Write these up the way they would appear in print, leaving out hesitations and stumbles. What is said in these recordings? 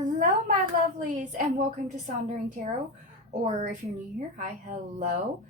Hello, my lovelies, and welcome to Sondering Tarot. Or if you're new here, hi, hello.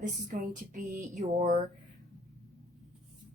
This is going to be your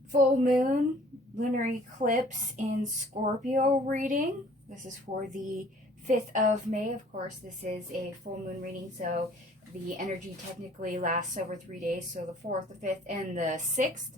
full moon lunar eclipse in Scorpio reading. This is for the 5th of May. Of course, this is a full moon reading, so the energy technically lasts over 3 days. So the 4th, the 5th, and the 6th.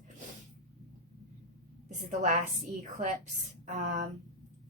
This is the last eclipse.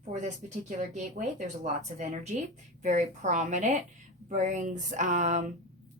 For this particular gateway, there's lots of energy, very prominent, brings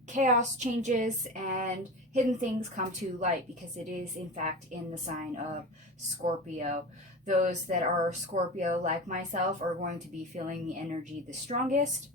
chaos, changes, and hidden things come to light because it is in fact in the sign of Scorpio. Those that are Scorpio like myself are going to be feeling the energy the strongest.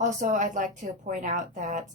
Also, I'd like to point out that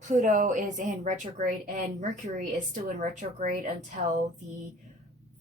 Pluto is in retrograde and Mercury is still in retrograde until the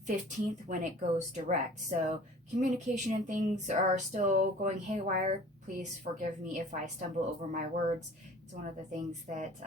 15th when it goes direct. So communication and things are still going haywire. Please forgive me if I stumble over my words. It's one of the things that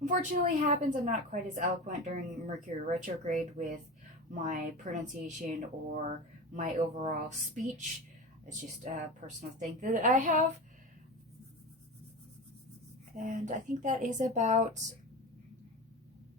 unfortunately happens. I'm not quite as eloquent during Mercury retrograde with my pronunciation or my overall speech. It's just a personal thing that I have. And I think that is about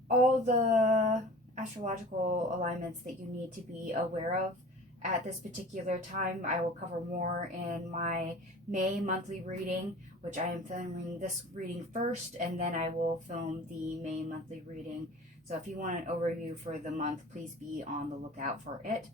all the astrological alignments that you need to be aware of at this particular time. I will cover more in my May monthly reading, which I am filming this reading first, and then I will film the May monthly reading. So if you want an overview for the month, please be on the lookout for it.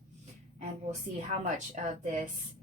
And we'll see how much of this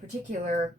particular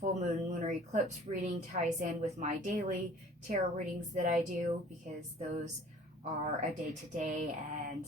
full moon lunar eclipse reading ties in with my daily tarot readings that I do, because those are a day-to-day, and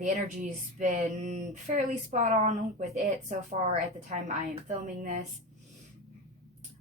the energy's been fairly spot on with it so far at the time I am filming this.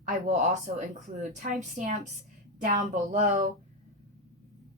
I will also include timestamps down below,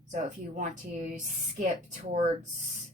so if you want to skip towards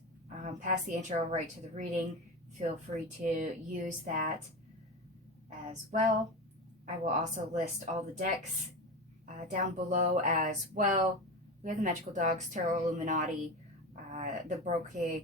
past the intro right to the reading, feel free to use that as well. I will also list all the decks down below as well. We have the Magical Dogs, Tarot Illuminati, the Baroque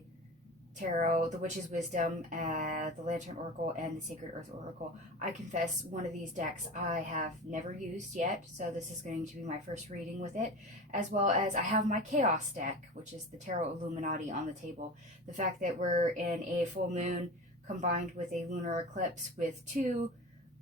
Tarot, the Witch's Wisdom, the Lantern Oracle, and the Sacred Earth Oracle. I confess one of these decks I have never used yet, so this is going to be my first reading with it, as well as I have my Chaos deck, which is the Tarot Illuminati, on the table. The fact that we're in a full moon combined with a lunar eclipse with two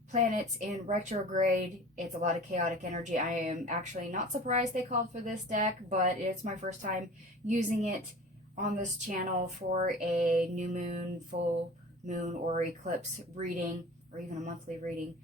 planets in retrograde, it's a lot of chaotic energy. I am actually not surprised they called for this deck, but it's my first time using it on this channel for a new moon, full moon, or eclipse reading, or even a monthly reading.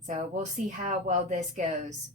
So we'll see how well this goes.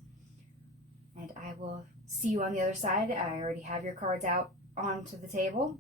And I will see you on the other side. I already have your cards out onto the table.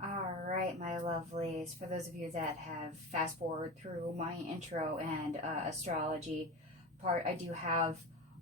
Alright, my lovelies, for those of you that have fast forward through my intro and astrology part, I do have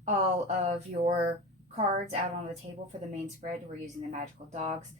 all of your cards out on the table for the main spread. We're using the Magical Dogs,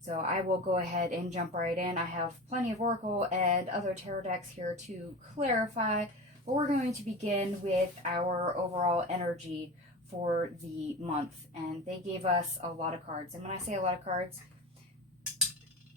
so I will go ahead and jump right in. I have plenty of Oracle and other tarot decks here to clarify, but we're going to begin with our overall energy for the month, and they gave us a lot of cards. And when I say a lot of cards,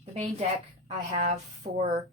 the main deck I have for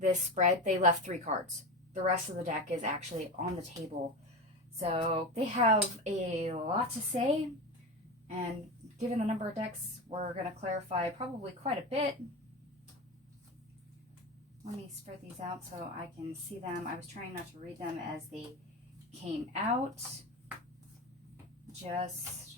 this spread, they left 3 cards. The rest of the deck is actually on the table. So they have a lot to say, and given the number of decks, we're going to clarify probably quite a bit. Let me spread these out so I can see them. I was trying not to read them as they came out, just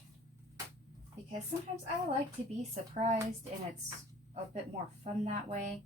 because sometimes I like to be surprised, and it's a bit more fun that way.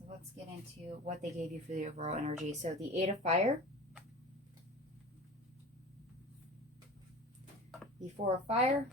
So let's get into what they gave you for the overall energy. So the 8 of Fire, the 4 of Fire,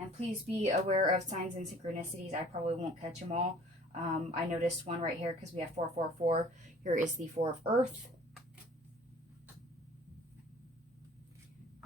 and please be aware of signs and synchronicities. I probably won't catch them all. I noticed one right here because we have 444. Here is the 4 of Earth,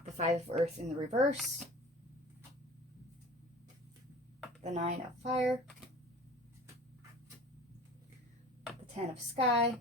the 5 of Earth in the reverse, the 9 of Fire, the 10 of Sky,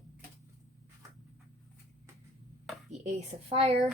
the Ace of Fire.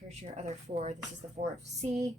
Here's your other 4. This is the 4 of Sea,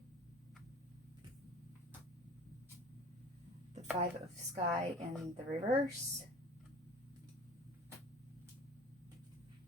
the Five of Sky in the reverse,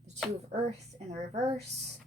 the Two of Earth in the reverse,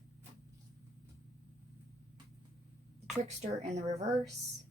the Trickster in the reverse,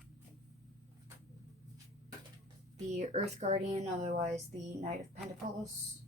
the Earth Guardian, otherwise the Knight of Pentacles,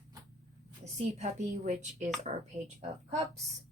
the Sea Puppy, which is our Page of Cups,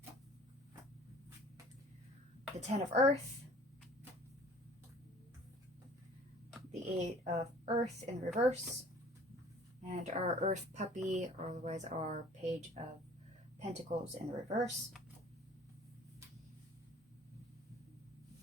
the Ten of Earth, the Eight of Earth in reverse, and our Earth Puppy, or otherwise our Page of Pentacles in reverse.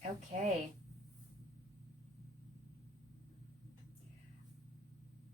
Okay.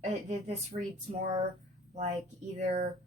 This reads more like either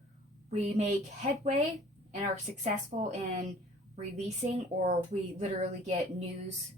we make headway and are successful in releasing, or we literally get news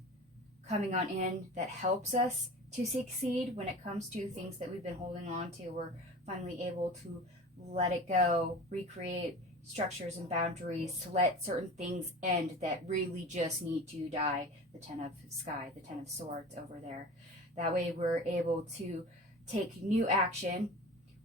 coming on in that helps us to succeed when it comes to things that we've been holding on to. We're finally able to let it go, recreate structures and boundaries, to let certain things end that really just need to die. The Ten of Sky, the Ten of Swords over there. That way we're able to take new action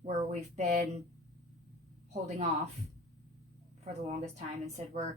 where we've been holding off for the longest time. Instead, we're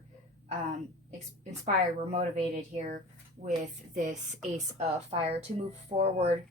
inspired, we're motivated here with this Ace of Fire to move forward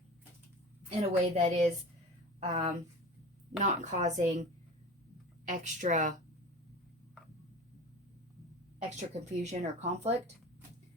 in a way that is not causing extra confusion or conflict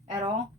at all.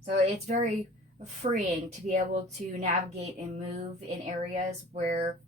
So it's very freeing to be able to navigate and move in areas where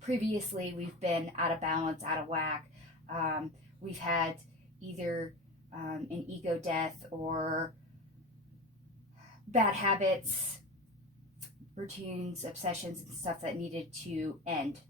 previously we've been out of balance, out of whack. We've had either an ego death or bad habits, routines, obsessions, and stuff that needed to end.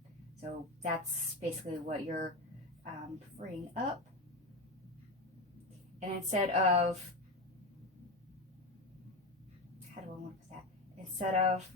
So that's basically what you're freeing up. And instead of, how do I want to put that? Instead of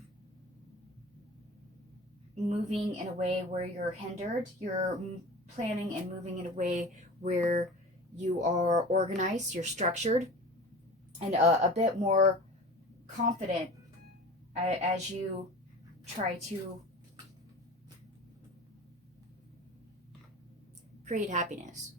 moving in a way where you're hindered, you're planning and moving in a way where you are organized, you're structured, and a bit more confident as you try to create happiness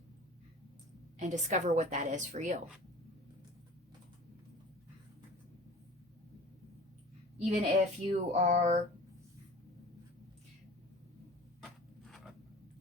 and discover what that is for you. Even if you are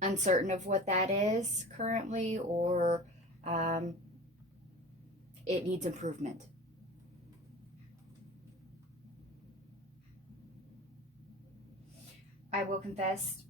uncertain of what that is currently, or it needs improvement. I will confess,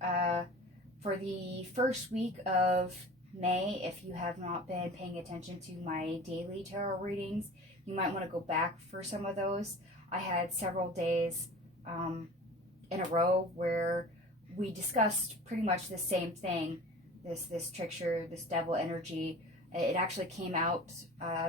for the first week of May, if you have not been paying attention to my daily tarot readings, you might want to go back for some of those. I had several days in a row where we discussed pretty much the same thing, this trickster, this devil energy. It actually came out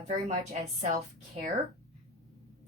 very much as self-care,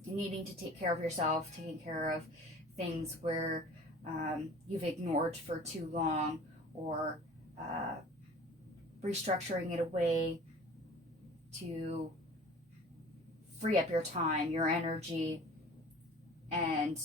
needing to take care of yourself, taking care of things where you've ignored for too long, or restructuring in a way to free up your time, your energy, and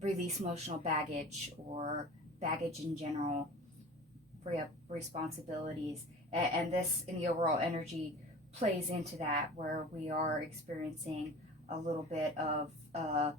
release emotional baggage or baggage in general, free up responsibilities. And this, in the overall energy, plays into that, where we are experiencing a little bit of a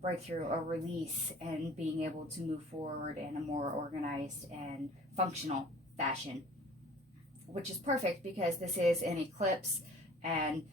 breakthrough, a release, and being able to move forward in a more organized and functional fashion, which is perfect because this is an eclipse, and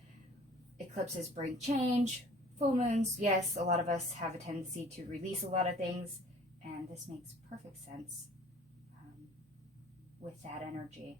eclipses bring change. Full moons, yes, a lot of us have a tendency to release a lot of things, and this makes perfect sense with that energy.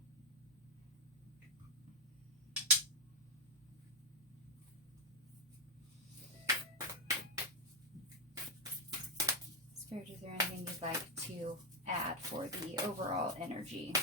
Spirit, is there anything you'd like to add for the overall energy?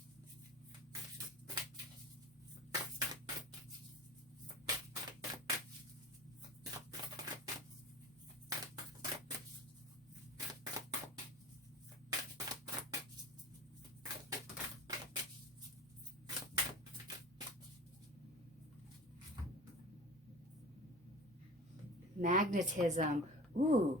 magnetism. Ooh,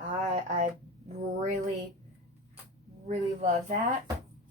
I really, really love that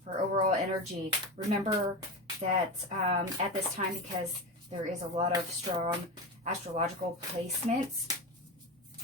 for overall energy. Remember that at this time, because there is a lot of strong astrological placements,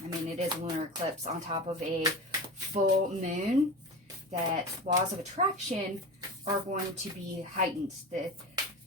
I mean, it is a lunar eclipse on top of a full moon, that laws of attraction are going to be heightened. The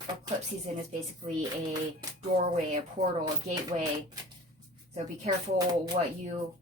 eclipse season is basically a doorway, a portal, a gateway. So be careful what you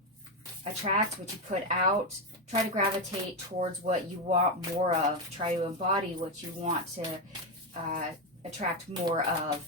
attract, what you put out. Try to gravitate towards what you want more of. Try to embody what you want to attract more of.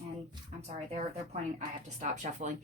And I'm sorry, they're pointing, I have to stop shuffling.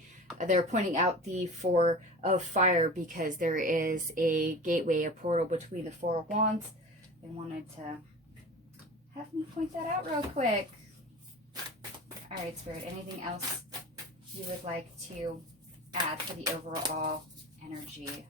They're pointing out the Four of Fire because there is a gateway, a portal between the Four of Wands. They wanted to have me point that out real quick. All right, Spirit, anything else you would like to add for the overall energy?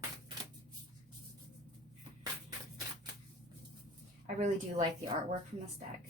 I really do like the artwork from this deck.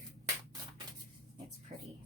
It's pretty.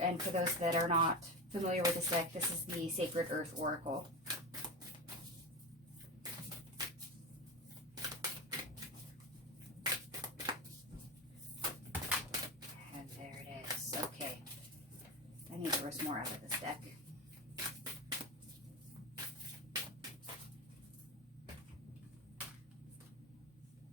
And for those that are not familiar with this deck, this is the Sacred Earth Oracle. And there it is. Okay. I need to rip more out of this deck.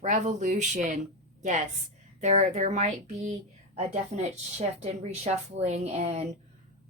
Revolution. Yes. There might be a definite shift and reshuffling in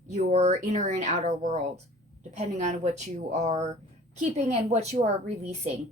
your inner and outer world, depending on what you are keeping and what you are releasing.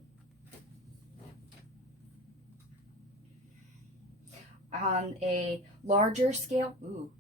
On a larger scale, ooh,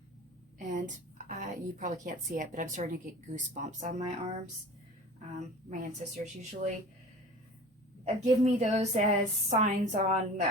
and you probably can't see it, but I'm starting to get goosebumps on my arms. My ancestors usually give me those as signs on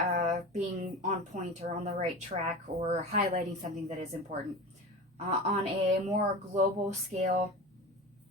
being on point or on the right track or highlighting something that is important. On a more global scale,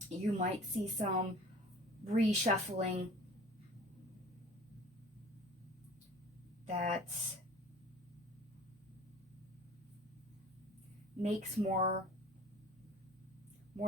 you might see some reshuffling that makes more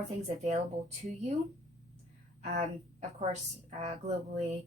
things available to you. Of course, globally,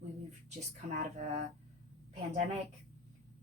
we've just come out of a pandemic,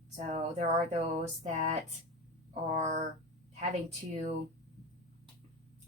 so there are those that are having to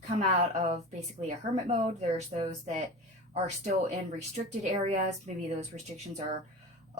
come out of basically a hermit mode. There's those that are still in restricted areas. Maybe those restrictions are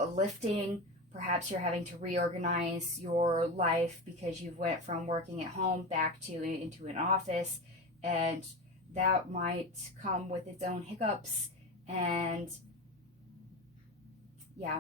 lifting. Perhaps you're having to reorganize your life because you went from working at home back to into an office, and that might come with its own hiccups and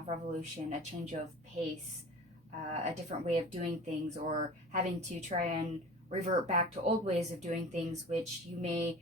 revolution, a change of pace, a different way of doing things, or having to try and revert back to old ways of doing things, which you may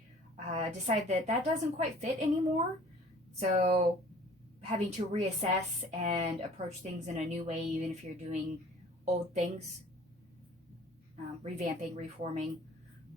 decide that doesn't quite fit anymore. So having to reassess and approach things in a new way, even if you're doing old things, revamping, reforming,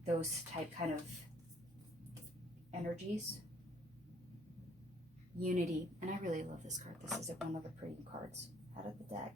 those kind of energies. Unity. And I really love this card. This is one of the pretty cards out of the deck.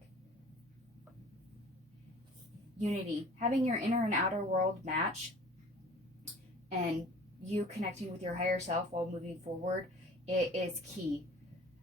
Unity. Having your inner and outer world match and you connecting with your higher self while moving forward, it is key.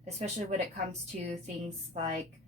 Especially when it comes to things like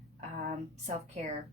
self-care.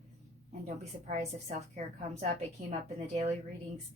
And don't be surprised if self-care comes up. It came up in the daily readings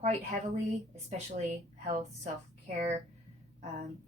quite heavily, especially health, self-care,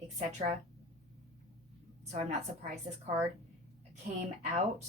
etc. So I'm not surprised this card came out.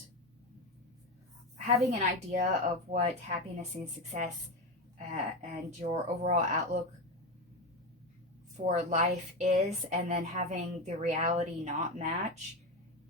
Having an idea of what happiness and success and your overall outlook for life is, and then having the reality not match,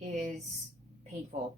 is painful.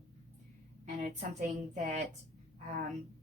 And it's something that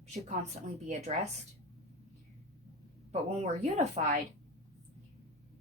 should constantly be addressed. But when we're unified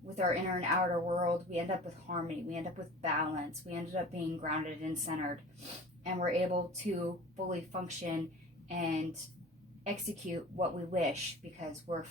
with our inner and outer world, we end up with harmony, we end up with balance, we ended up being grounded and centered, and we're able to fully function and execute what we wish, because we're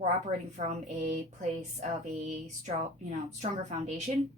operating from a place of a stronger foundation.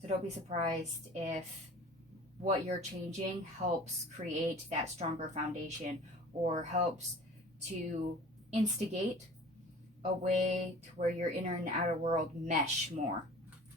So don't be surprised if what you're changing helps create that stronger foundation, or helps to instigate a way to where your inner and outer world mesh more.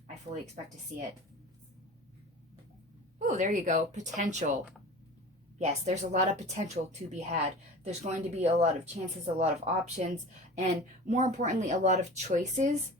I fully expect to see it. Oh, there you go. Potential. Yes, there's a lot of potential to be had. There's going to be a lot of chances, a lot of options, and more importantly, a lot of choices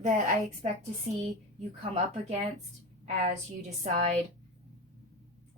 that I expect to see you come up against as you decide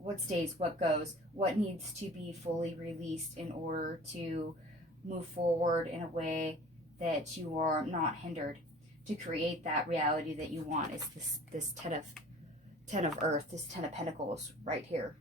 what stays, what goes, what needs to be fully released in order to move forward in a way that you are not hindered to create that reality that you want. It's this ten of earth, this 10 of pentacles right here.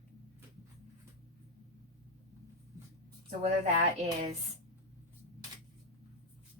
So whether that is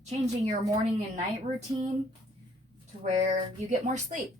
changing your morning and night routine to where you get more sleep,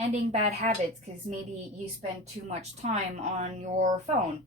ending bad habits because maybe you spend too much time on your phone.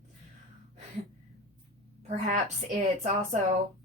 Perhaps it's also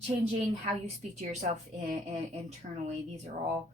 changing how you speak to yourself internally. These are all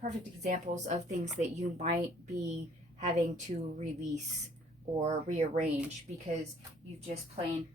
perfect examples of things that you might be having to release or rearrange because you've just plain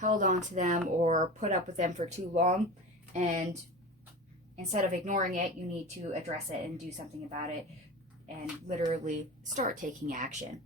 held on to them or put up with them for too long, and instead of ignoring it, you need to address it and do something about it and literally start taking action.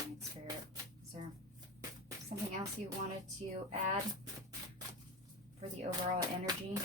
Alright, Spirit, is there something else you wanted to add for the overall energy?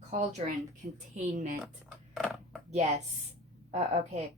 Cauldron, containment. Yes. Okay.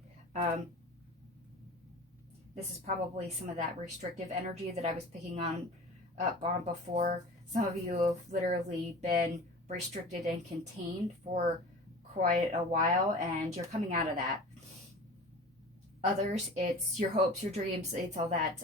This is probably some of that restrictive energy that I was picking up on before. Some of you have literally been restricted and contained for quite a while, and you're coming out of that. Others, it's your hopes, your dreams, it's all that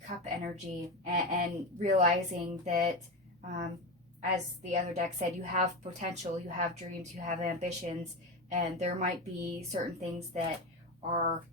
cup energy, and realizing that as the other deck said, you have potential, you have dreams, you have ambitions, and there might be certain things that are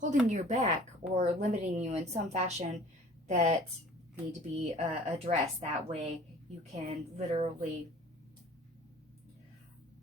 holding you back or limiting you in some fashion that need to be addressed. That way you can literally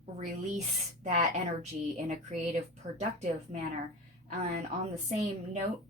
release that energy in a creative, productive manner. And on the same note,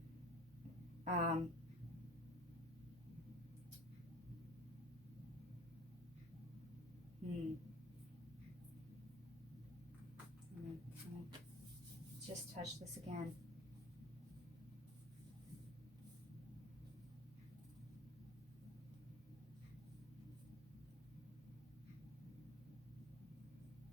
just touch this again.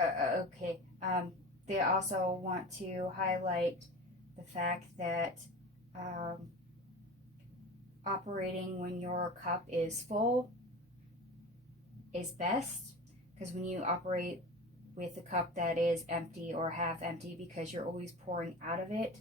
Okay. They also want to highlight the fact that operating when your cup is full is best, because when you operate with a cup that is empty or half empty because you're always pouring out of it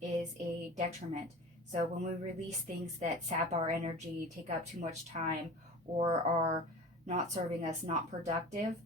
is a detriment. So when we release things that sap our energy, take up too much time, or are not serving us, not productive,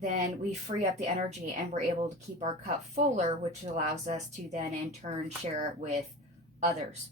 then we free up the energy and we're able to keep our cup fuller, which allows us to then in turn share it with others.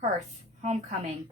Hearth, homecoming.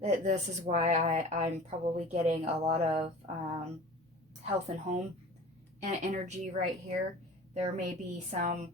This is why I'm probably getting a lot of health and home and energy right here. There may be some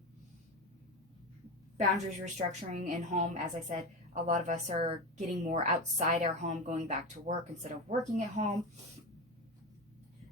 boundaries restructuring in home. As I said, a lot of us are getting more outside our home, going back to work instead of working at home,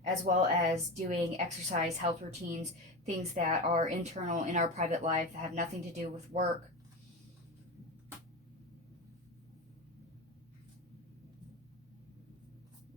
as well as doing exercise, health routines, things that are internal in our private life that have nothing to do with work.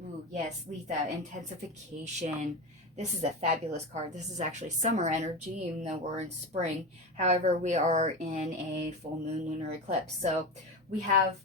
Ooh, yes, Letha, intensification. This is a fabulous card. This is actually summer energy, even though we're in spring. However, we are in a full moon lunar eclipse. So we have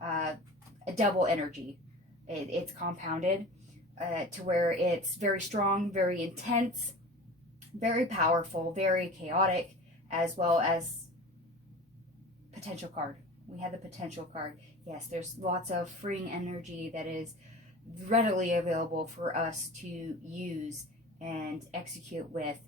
a double energy. It's compounded to where it's very strong, very intense, very powerful, very chaotic, as well as potential card. We have the potential card. Yes, there's lots of freeing energy that is readily available for us to use and execute with.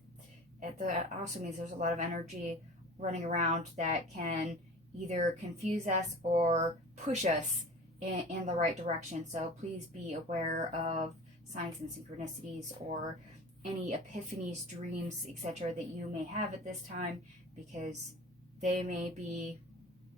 That also means there's a lot of energy running around that can either confuse us or push us in the right direction. So please be aware of signs and synchronicities or any epiphanies, dreams, etc. that you may have at this time, because they may be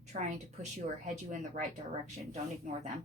trying to push you or head you in the right direction. Don't ignore them.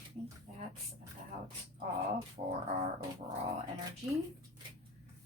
I think that's about all for our overall energy.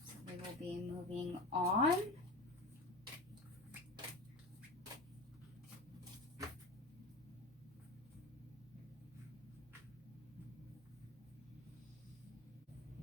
So we will be moving on.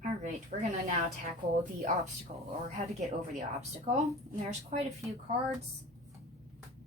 All right, we're going to now tackle the obstacle, or how to get over the obstacle. And there's quite a few cards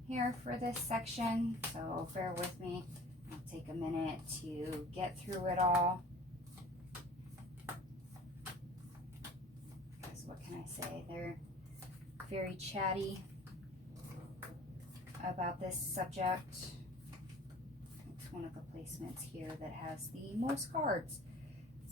here for this section, so bear with me. I'll take a minute to get through it all. Because what can I say? They're very chatty about this subject. It's one of the placements here that has the most cards.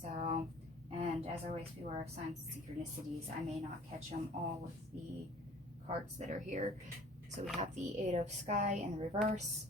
So, and as always, beware of signs and synchronicities. I may not catch them all with the cards that are here. So we have the Eight of Sky in the reverse,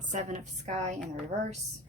Seven of Sky in the reverse,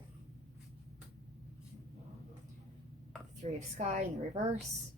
Three of Sky in the reverse,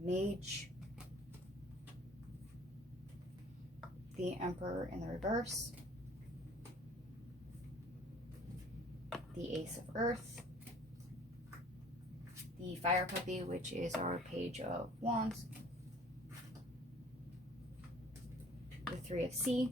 Mage, the Emperor in the reverse, the Ace of Earth, the Fire Puppy, which is our Page of Wands, the Three of Sea,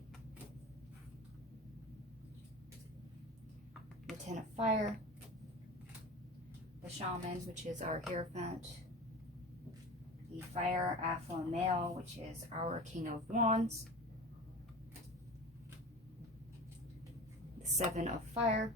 the Ten of Fire, the Shaman, which is our Hierophant, the Fire Alpha Male, which is our King of Wands, the Seven of Fire,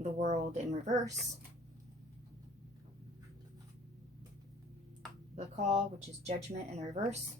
the World in reverse, the Call, which is Judgment in reverse,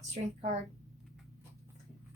Strength card,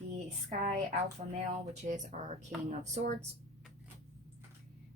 the Sky Alpha Male, which is our King of Swords,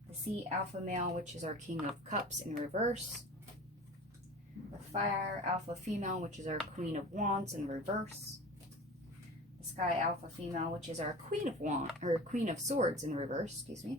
the Sea Alpha Male, which is our King of Cups in reverse, the Fire Alpha Female, which is our Queen of Wands in reverse, Sky Alpha Female, which is our Queen of Wands, or Queen of Swords in reverse, excuse me.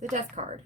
The Death card.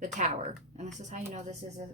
The Tower. And this is how you know this is a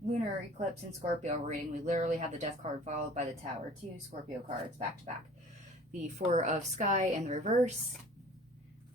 lunar eclipse in Scorpio reading. We literally have the Death card followed by the Tower. 2 Scorpio cards back to back. The Four of Sky in reverse.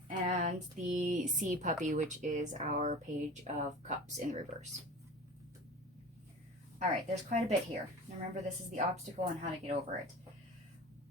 And the Sea Puppy, which is our Page of Cups in reverse. All right, there's quite a bit here. Remember, this is the obstacle and how to get over it.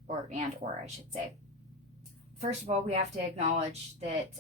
Or I should say. First of all, we have to acknowledge that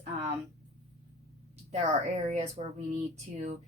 there are areas where we need to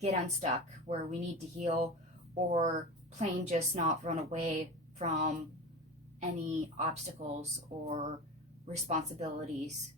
get unstuck, where we need to heal, or plain just not run away from any obstacles or responsibilities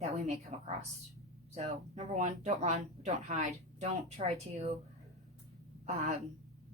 that we may come across. So, number one, don't run, don't hide, don't try to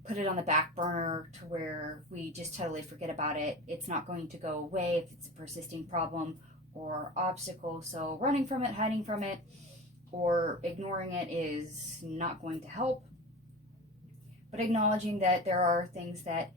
put it on the back burner to where we just totally forget about it. It's not going to go away if it's a persisting problem or obstacle. So running from it, hiding from it, or ignoring it is not going to help. But acknowledging that there are things that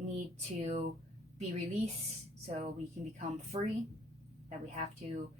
need to be released so we can become free, that we have to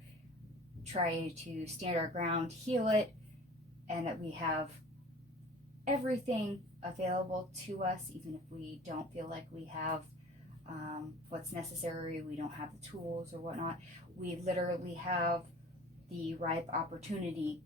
try to stand our ground, heal it, and that we have everything available to us, even if we don't feel like we have what's necessary, we don't have the tools or whatnot. We literally have the ripe opportunity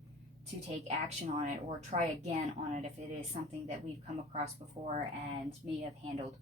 to take action on it or try again on it if it is something that we've come across before and may have handled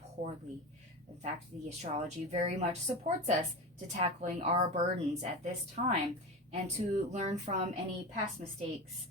poorly. In fact, the astrology very much supports us to tackling our burdens at this time and to learn from any past mistakes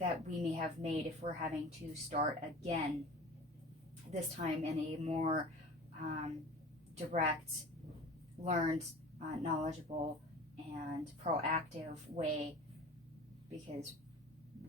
that we may have made if we're having to start again, this time in a more direct, learned, knowledgeable, and proactive way. Because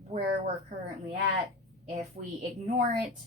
where we're currently at, if we ignore it,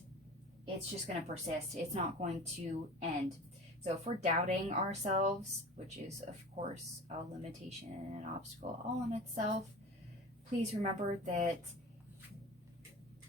it's just going to persist. It's not going to end. So if we're doubting ourselves, which is of course a limitation and an obstacle all in itself, please remember that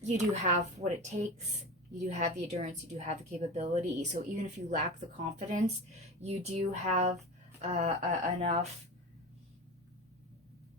you do have what it takes. You do have the endurance, you do have the capability. So even if you lack the confidence, you do have enough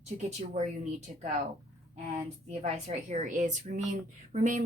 to get you where you need to go. And the advice right here is remain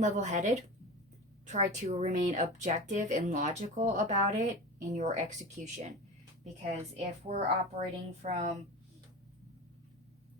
level-headed. Try to remain objective and logical about it in your execution. Because if we're operating from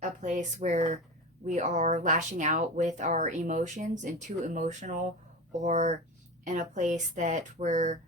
a place where we are lashing out with our emotions and too emotional, or in a place that we're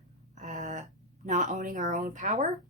not owning our own power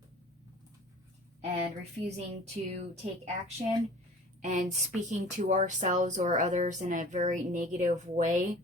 and refusing to take action and speaking to ourselves or others in a very negative way,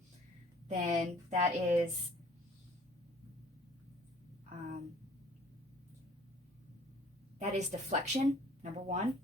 then that is deflection, number one,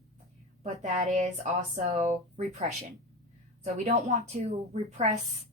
but that is also repression. So we don't want to repress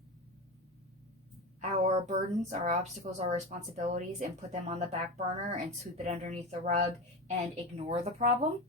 our burdens, our obstacles, our responsibilities, and put them on the back burner and sweep it underneath the rug and ignore the problem.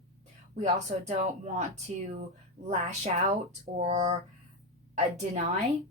We also don't want to lash out or deny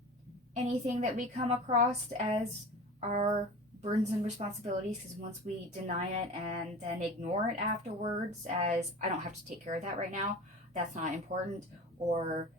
anything that we come across as our burdens and responsibilities, because once we deny it and then ignore it afterwards as, I don't have to take care of that right now, that's not important, or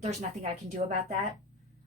there's nothing I can do about that,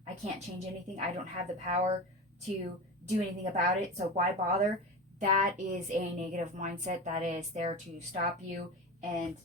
I can't change anything, I don't have the power to do anything about it, so why bother? That is a negative mindset that is there to stop you, and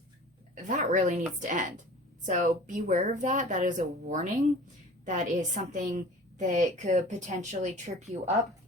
that really needs to end. So beware of that. That is a warning. That is something that could potentially trip you up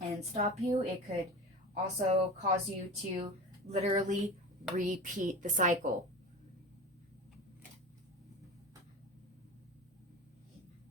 and stop you. It could also cause you to literally repeat the cycle.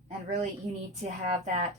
And really, you need to have that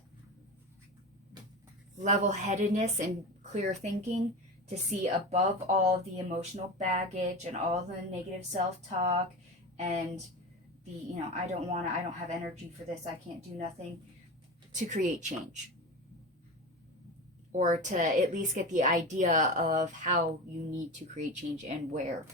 level-headedness and clear thinking to see above all the emotional baggage and all the negative self-talk and the, I don't have energy for this, I can't do nothing, to create change. Or to at least get the idea of how you need to create change and where.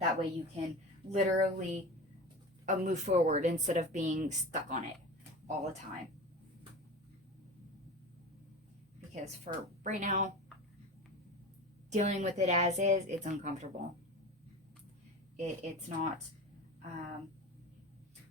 That way you can literally move forward instead of being stuck on it all the time. Because for right now, dealing with it as is, it's uncomfortable. It's not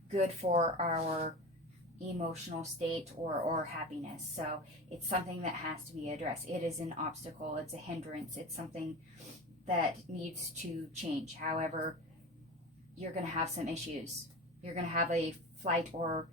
good for our emotional state or happiness. So it's something that has to be addressed. It is an obstacle, it's a hindrance, it's something that needs to change. However, you're going to have some issues. You're going to have a flight or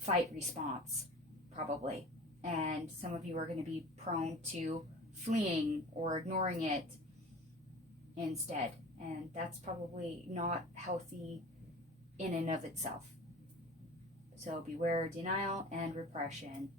fight response, probably. And some of you are going to be prone to fleeing or ignoring it instead. And that's probably not healthy in and of itself. So beware denial and repression.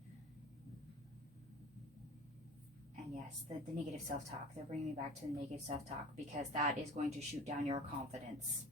And yes, the negative self-talk. They're bringing me back to the negative self-talk because that is going to shoot down your confidence.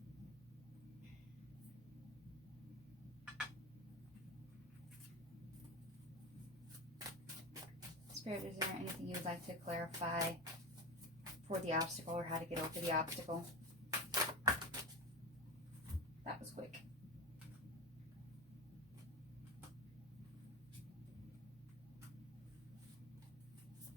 Spirit, is there anything you would like to clarify for the obstacle or how to get over the obstacle? That was quick.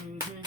Mm-hmm.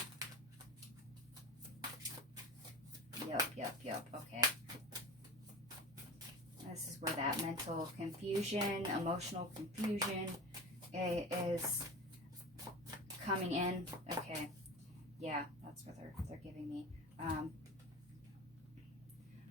Yep. Okay. This is where that mental confusion, emotional confusion is coming in. Okay. Yeah, that's what they're giving me.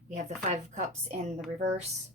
We have the Five of Cups in the reverse.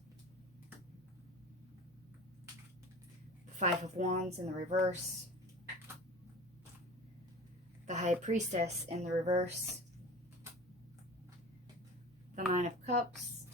The Five of Wands in the reverse. The High Priestess in the reverse. The Nine of Cups.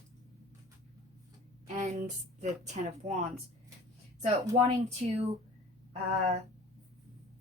And the Ten of Wands. So wanting to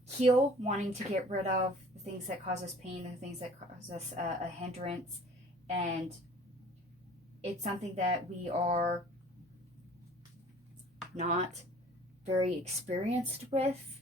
heal, wanting to get rid of the things that cause us pain, the things that cause us a hindrance. And it's something that we are not very experienced with,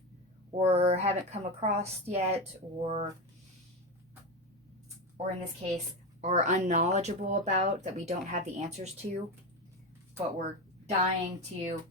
or haven't come across yet, or in this case, are unknowledgeable about, that we don't have the answers to, but we're dying to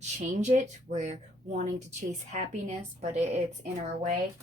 change it. We're wanting to chase happiness, but it's in our way.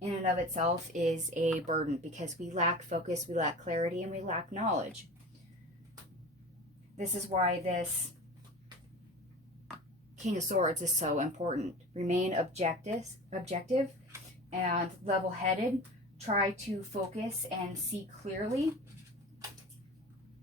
In and of itself is a burden, because we lack focus, we lack clarity, and we lack knowledge. This is why this King of Swords is so important. Remain objective and level-headed. Try to focus and see clearly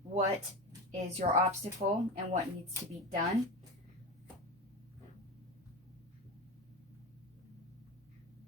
what is your obstacle and what needs to be done.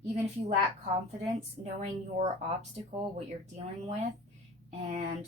Even if you lack confidence, knowing your obstacle, what you're dealing with, and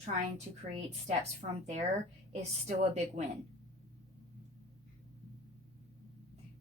trying to create steps from there is still a big win.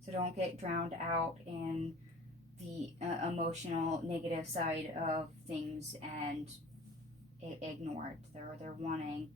So don't get drowned out in the emotional negative side of things and ignore it. They're wanting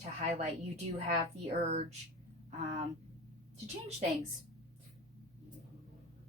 to highlight you do have the urge to change things,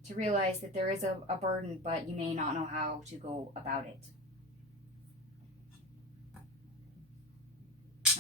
to realize that there is a burden, but you may not know how to go about it.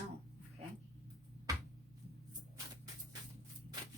Oh, okay.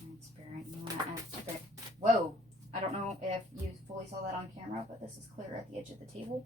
And Spirit, you want to activate. Whoa! I don't know if you fully saw that on camera, but this is clear at the edge of the table.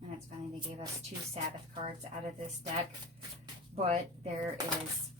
And it's funny, they gave us 2 Sabbath cards out of this deck, but there is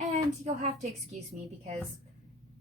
and you'll have to excuse me because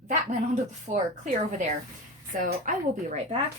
that went onto the floor clear over there. So I will be right back.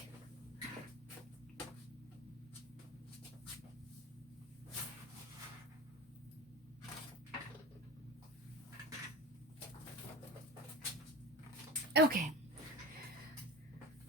Okay.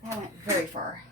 That went very far.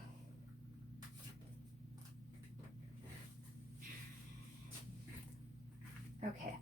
Okay.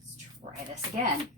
Let's try this again.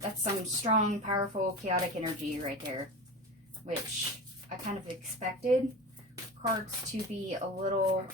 That's some strong, powerful, chaotic energy right there, which I kind of expected cards to be a little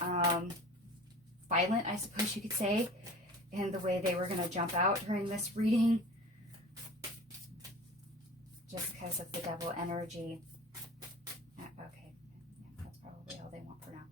violent, I suppose you could say, in the way they were going to jump out during this reading, just because of the devil energy. Okay, yeah, that's probably all they want for now.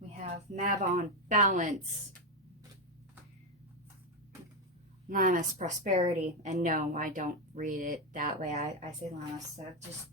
We have Mabon, balance. Lammas, prosperity. And no, I don't read it that way. I say Lammas, so just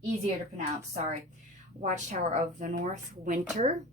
easier to pronounce, sorry. Watchtower of the North, winter.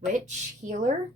Witch, healer.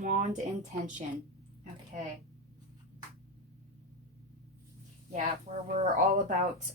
Wand, intention. Okay. Yeah, we're all about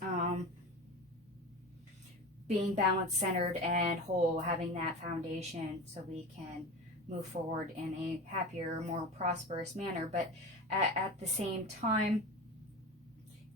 being balanced, centered, and whole, having that foundation so we can move forward in a happier, more prosperous manner. But at the same time,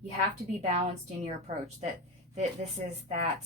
you have to be balanced in your approach. That this is that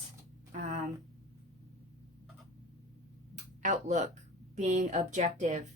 outlook, being objective,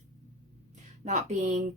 not being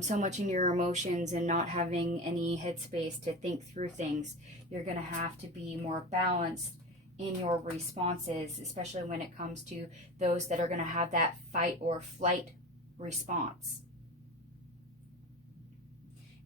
so much in your emotions and not having any headspace to think through things. You're going to have to be more balanced in your responses, especially when it comes to those that are going to have that fight or flight response.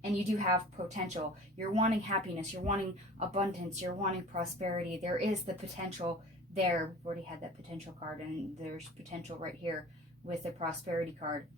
And you do have potential. You're wanting happiness, you're wanting abundance, you're wanting prosperity. There is the potential there. We've already had that potential card, and there's potential right here with the prosperity card.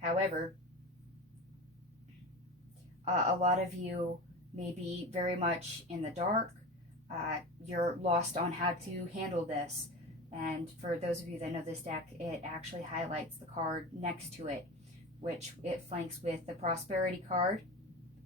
However, a lot of you may be very much in the dark. You're lost on how to handle this. And for those of you that know this deck, it actually highlights the card next to it, which it flanks with the prosperity card.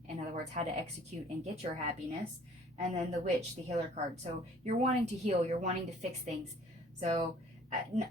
In other words, how to execute and get your happiness. And then the witch, the healer card. So you're wanting to heal, you're wanting to fix things. So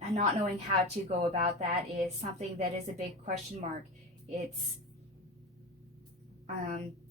not knowing how to go about that is something that is a big question mark. It's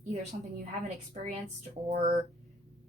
either something you haven't experienced, or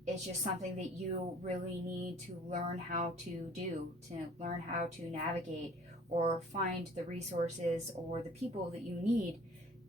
it's just something that you really need to learn how to do, to learn how to navigate, or find the resources or the people that you need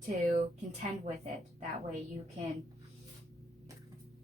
to contend with it. That way you can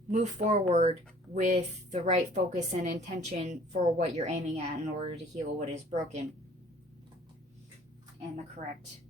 move forward with the right focus and intention for what you're aiming at in order to heal what is broken in the correct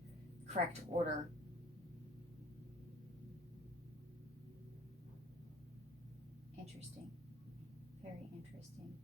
order. Interesting. Very interesting.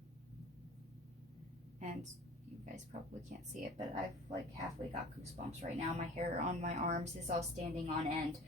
And you guys probably can't see it, but I've like halfway got goosebumps right now. My hair on my arms is all standing on end.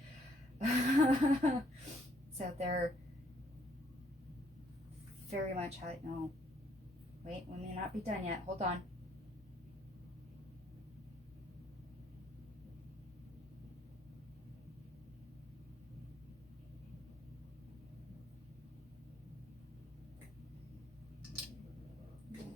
So they're very much no. Wait, we may not be done yet. Hold on.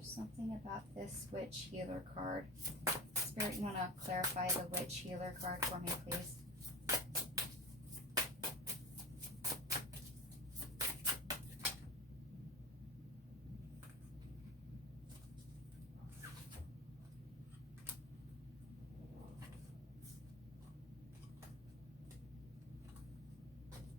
Something about this witch healer card. Spirit, you want to clarify the witch healer card for me, please?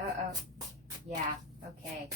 Uh-oh. Yeah, okay.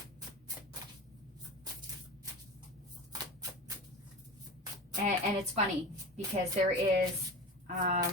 And it's funny because there is a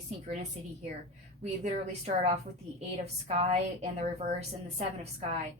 synchronicity here. We literally start off with the 8 of sky in the reverse and the 7 of sky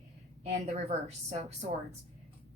in the reverse. So swords.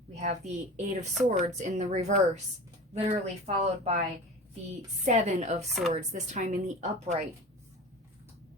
We have the 8 of swords in the reverse, literally followed by the 7 of swords, this time in the upright.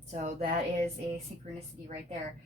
So that is a synchronicity right there.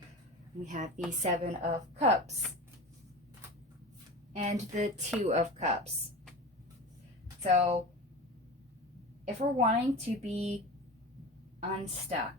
We have the 7 of cups and the 2 of cups. So if we're wanting to be unstuck,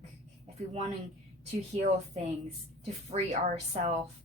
if we're wanting to heal things, to free ourselves,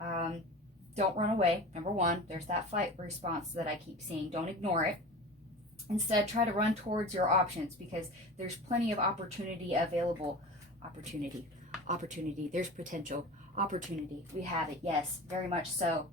don't run away. Number one, there's that fight response that I keep seeing. Don't ignore it. Instead, try to run towards your options, because there's plenty of opportunity available. Opportunity. There's potential. Opportunity. We have it. Yes, very much so.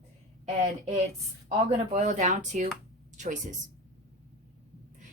And it's all going to boil down to choices.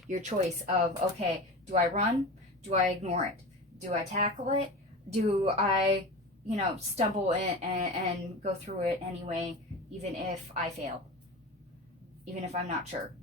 Your choice of, okay, do I run? Do I ignore it? Do I tackle it? Do I, stumble in and go through it anyway, even if I fail? Even if I'm not sure?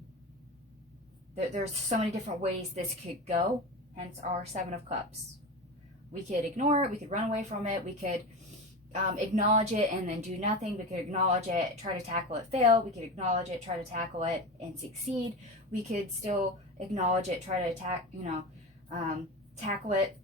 There's so many different ways this could go, hence our 7 of cups. We could ignore it, we could run away from it, we could acknowledge it and then do nothing. We could acknowledge it, try to tackle it, fail. We could acknowledge it, try to tackle it, and succeed. We could still acknowledge it, try to tackle it,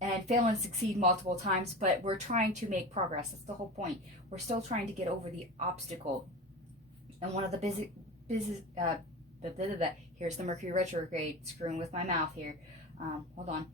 and fail and succeed multiple times, but we're trying to make progress. That's the whole point. We're still trying to get over the obstacle. And one of the here's the Mercury retrograde, screwing with my mouth here. Hold on.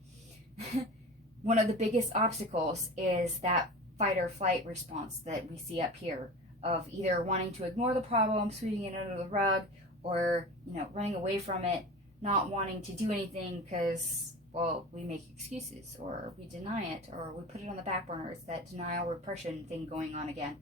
One of the biggest obstacles is that fight or flight response that we see up here, of either wanting to ignore the problem, sweeping it under the rug, or running away from it, not wanting to do anything because, well, we make excuses, or we deny it, or we put it on the back burner. It's that denial repression thing going on again.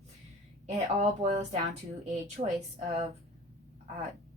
It all boils down to a choice of,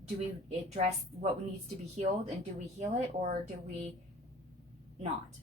do we address what needs to be healed, and do we heal it, or do we not?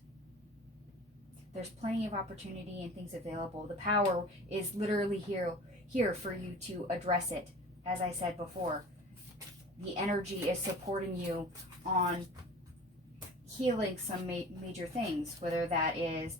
There's plenty of opportunity and things available. The power is literally here for you to address it. As I said before, the energy is supporting you on healing some major things, whether that is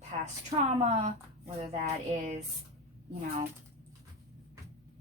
past trauma, whether that is,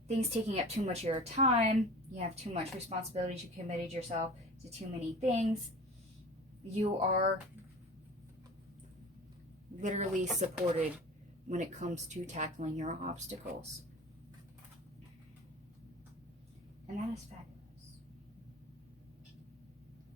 things taking up too much of your time. You have too much responsibilities. You committed yourself to too many things. You are literally supported when it comes to tackling your obstacles. And that is fabulous.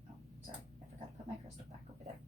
Oh, sorry. I forgot to put my crystal back over there.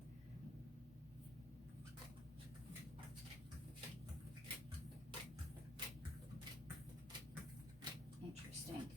Interesting.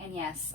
And yes,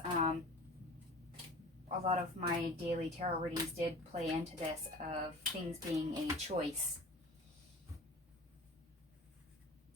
a lot of my daily tarot readings did play into this of things being a choice.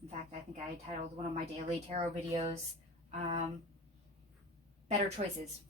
In fact, I think I titled one of my daily tarot videos, Better Choices.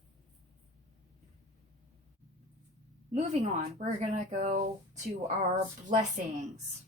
Moving on, we're going to go to our blessings.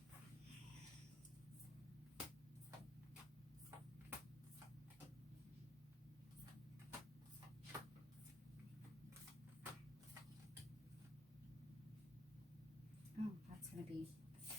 Oh, that's going to be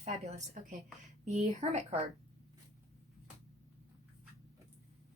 fabulous. Okay, the Hermit card.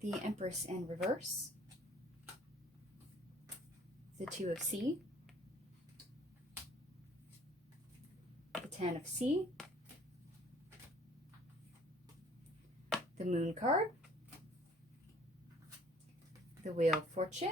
The Empress in reverse. The Two of Sea. The Ten of Sea. The Moon card. The Wheel of Fortune.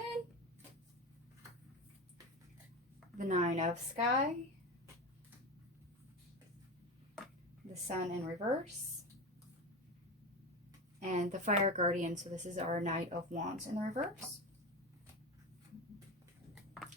The Nine of Sky. The Sun in reverse. And the Fire Guardian. So this is our Knight of Wands in reverse.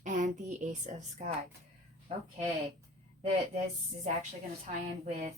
And the Ace of Sky. Okay, this is actually going to tie in with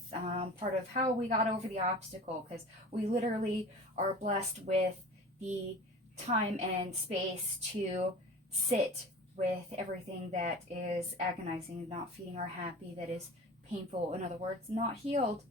part of how we got over the obstacle, because we literally are blessed with the time and space to sit with everything that is agonizing, not feeding our happy, that is painful, in other words, not healed,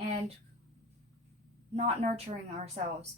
and not nurturing ourselves.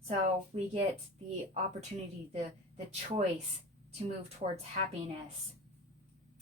So we get the opportunity, the choice to move towards happiness.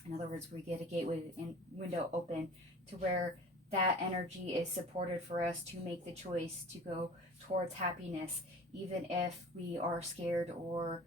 In other words, we get a gateway and window open to where that energy is supported for us to make the choice to go towards happiness, even if we are scared or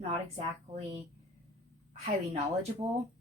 not exactly highly knowledgeable.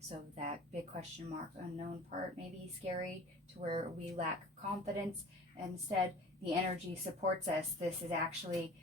So that big question mark, unknown part may be scary to where we lack confidence. Instead, the energy supports us. This is actually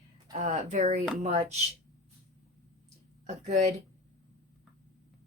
very much a good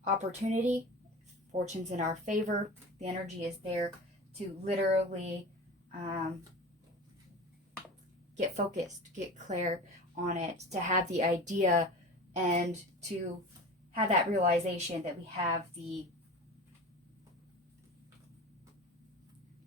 opportunity. Fortune's in our favor. The energy is there to literally get focused, get clear on it, to have the idea and to have that realization that we have the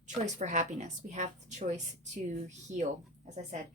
choice for happiness. We have the choice to heal. As I said,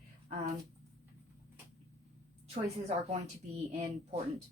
choices are going to be important.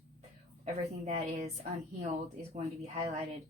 Everything that is unhealed is going to be highlighted.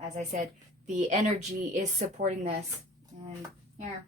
As I said, the energy is supporting this. And here,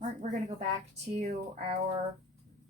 we're going to go back to our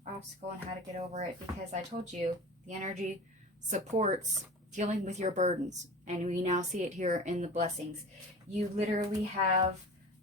obstacle and how to get over it, because I told you the energy supports dealing with your burdens. And we now see it here in the blessings. You literally have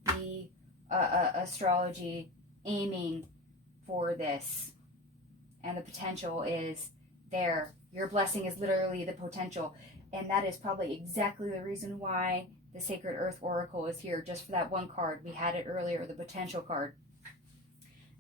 the astrology aiming for this. And the potential is there. Your blessing is literally the potential. And that is probably exactly the reason why the Sacred Earth Oracle is here, just for that one card. We had it earlier, the potential card.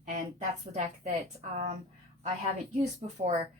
And that's the deck that I haven't used before.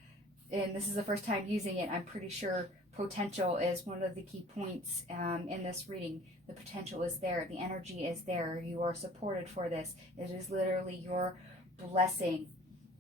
And this is the first time using it. I'm pretty sure potential is one of the key points in this reading. The potential is there. The energy is there. You are supported for this. It is literally your blessing.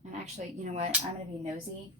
And actually, you know what? I'm going to be nosy.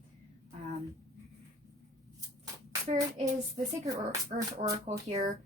Spirit is the Sacred Earth Oracle here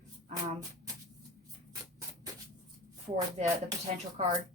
for the potential card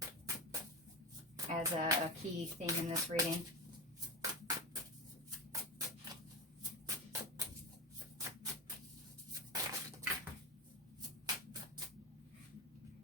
as a key thing in this reading.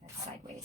That's sideways.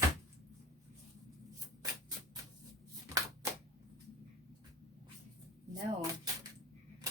No.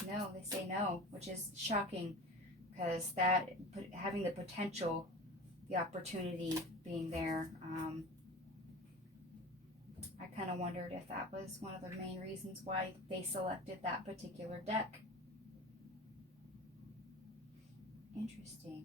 No, they say no, which is shocking because that having the potential, the opportunity being there, I kind of wondered if that was one of the main reasons why they selected that particular deck. Interesting.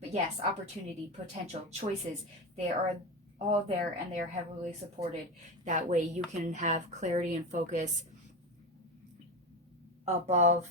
But yes, opportunity, potential, choices, they are all there and they are heavily supported. That way you can have clarity and focus above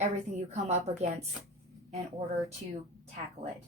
everything you come up against in order to tackle it.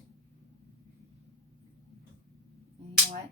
And you know what?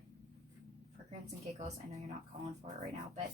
For grins and giggles, I know you're not calling for it right now, but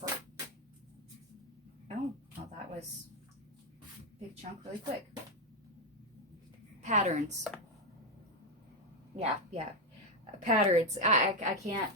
for... Oh, that was a big chunk really quick. Patterns. Yeah. Patterns. I can't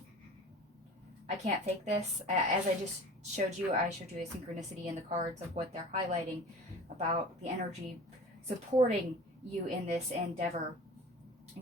fake this. As I just showed you, I showed you a synchronicity in the cards of what they're highlighting about the energy supporting you in this endeavor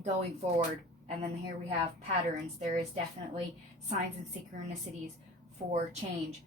going forward. And then here we have patterns. There is definitely signs and synchronicities for change.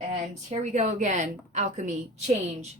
And here we go again. Alchemy, change.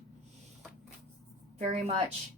Very much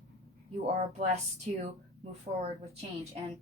you are blessed to move forward with change. And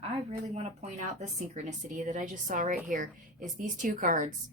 I really want to point out the synchronicity that I just saw right here is these two cards.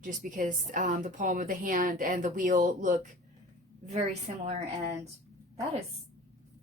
Just because the palm of the hand and the wheel look very similar, and that is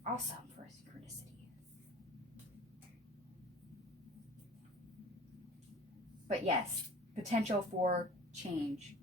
awesome for synchronicity. But yes, potential for change,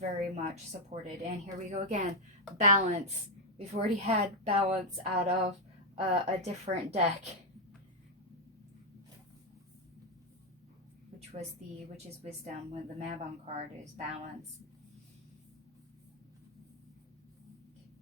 very much supported. And here we go again, balance. We've already had balance out of a different deck, which is wisdom. When the Mabon card is balance.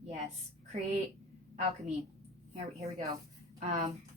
Yes, create alchemy. Here we go.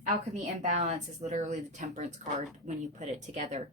Alchemy and balance is literally the temperance card when you put it together.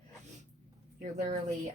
You're literally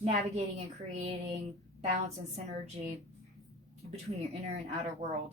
navigating and creating balance and synergy between your inner and outer world.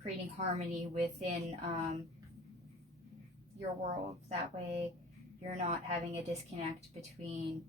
Creating harmony within your world. That way you're not having a disconnect between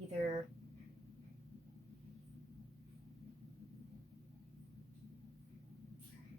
either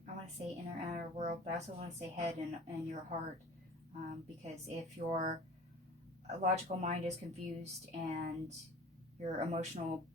I want to say inner and outer world, but I also want to say head and your heart, because if your logical mind is confused and your emotional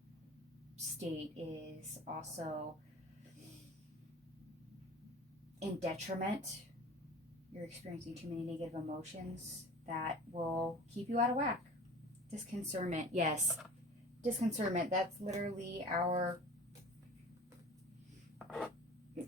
state is also in detriment, you're experiencing too many negative emotions, that will keep you out of whack. Disconcernment, yes. Disconcernment, that's literally our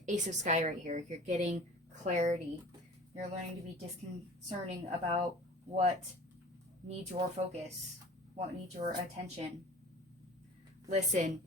Ace of Sky right here. You're getting clarity. You're learning to be disconcerting about what needs your focus, what needs your attention. Listen.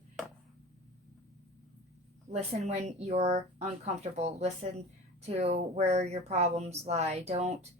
Listen when you're uncomfortable. Listen to where your problems lie. Don't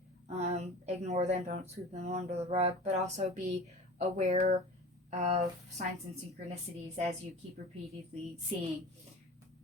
ignore them. Don't sweep them under the rug. But also be aware of signs and synchronicities as you keep repeatedly seeing.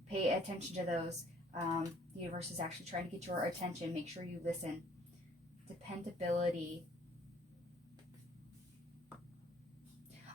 Pay attention to those. The universe is actually trying to get your attention. Make sure you listen. Dependability.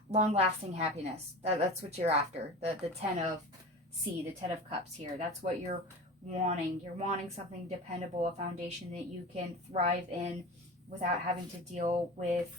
Long-lasting happiness. That's what you're after. The 10 of C, the 10 of Cups here. That's what you're wanting. You're wanting something dependable, a foundation that you can thrive in without having to deal with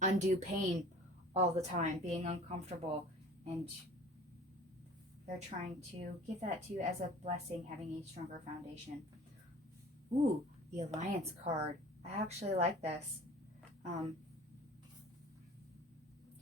undue pain all the time, being uncomfortable. And They're trying to give that to you as a blessing, having a stronger foundation. Ooh, the Alliance card. I actually like this.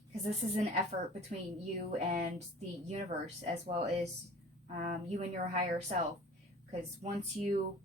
Because this is an effort between you and the universe, as well as you and your higher self. Because once you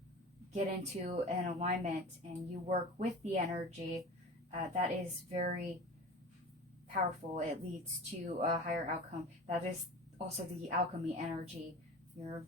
get into an alignment and you work with the energy, that is very powerful. It leads to a higher outcome. That is also the alchemy energy. You're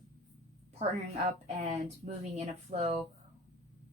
partnering up and moving in a flow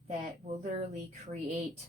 that will literally create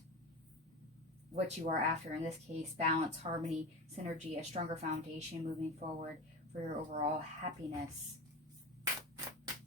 what you are after. In this case, balance, harmony, synergy, a stronger foundation moving forward for your overall happiness.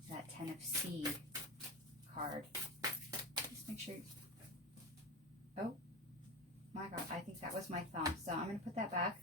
That 10 of C card. Just make sure. Oh my God, I think that was my thumb. So I'm going to put that back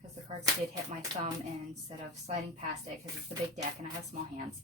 because the cards did hit my thumb instead of sliding past it because it's the big deck and I have small hands.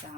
So,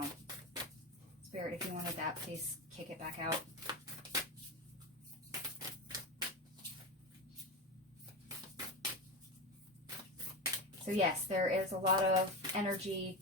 Spirit, if you wanted that, please kick it back out. So yes, there is a lot of energy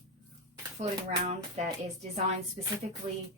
floating around that is designed specifically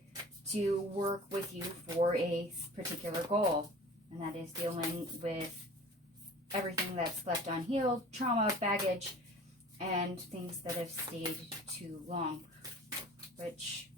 to work with you for a particular goal. And that is dealing with everything that's left unhealed, trauma, baggage, and things that have stayed too long. Which,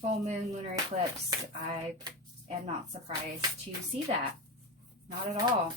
full moon, lunar eclipse, I am not surprised to see that. Not at all.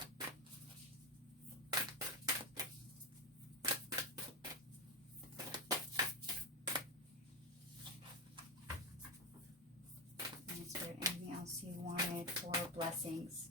You wanted for blessings.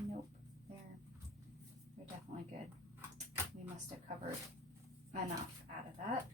Nope, they're definitely good. We must have covered enough out of that.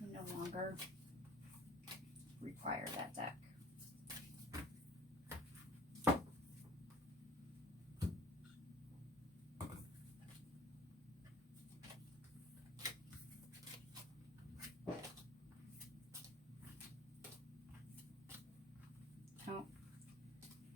We no longer require that deck.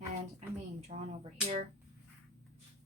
And I'm being drawn over here.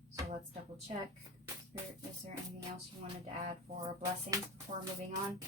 So let's double check. Spirit, is there anything else you wanted to add for blessings before moving on?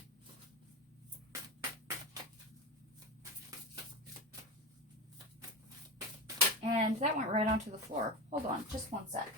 And that went right onto the floor. Hold on, just one sec.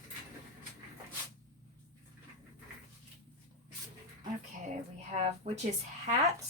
Okay, we have Witch's Hat.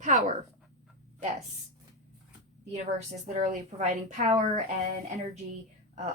Power. Yes. The universe is literally providing power and energy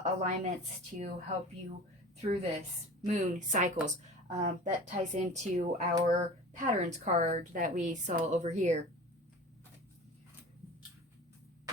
alignments to help you through this. Moon cycles. That ties into our patterns card that we saw over here.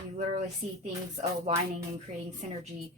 You literally see things aligning and creating synergy,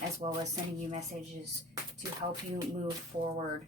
as well as sending you messages to help you move forward.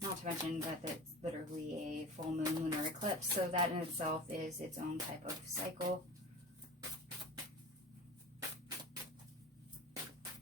Not to mention that it's literally a full moon lunar eclipse, so that in itself is its own type of cycle.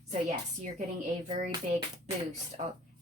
So yes, you're getting a very big boost.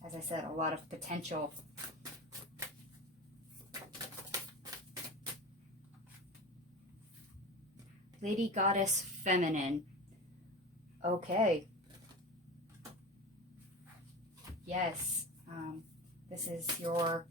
As I said, a lot of potential. Lady Goddess Feminine. Okay. Yes. This is your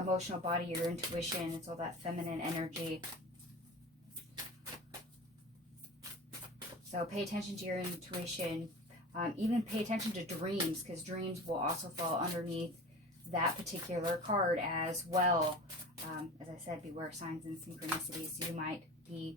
emotional body, your intuition. It's all that feminine energy. So pay attention to your intuition. Even pay attention to dreams, because dreams will also fall underneath that particular card as well. As I said, beware signs and synchronicities. You might be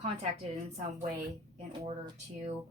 contacted in some way in order to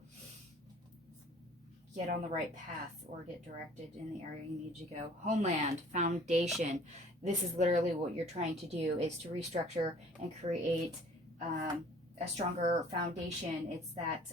get on the right path or get directed in the area you need to go. Homeland, foundation. This is literally what you're trying to do, is to restructure and create a stronger foundation. It's that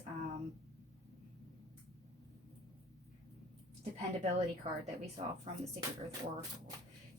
dependability card that we saw from the Sacred Earth Oracle.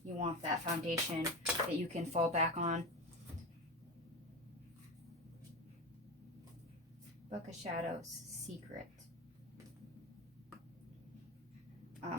You want that foundation that you can fall back on. Book of Shadows, secret.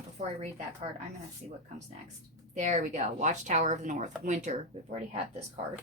before I read that card, I'm going to see what comes next. There we go. Watchtower of the North. Winter. We've already had this card.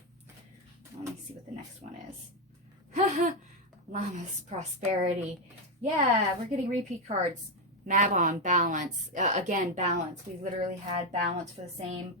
Let me see what the next one is. Llamas. Prosperity. Yeah, we're getting repeat cards. Mabon. Balance. Again, balance. We literally had balance for the same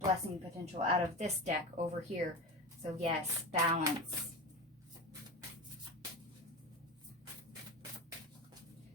blessing potential out of this deck over here. So yes, balance.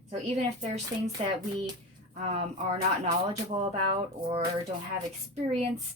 So even if there's things that we are not knowledgeable about or don't have experience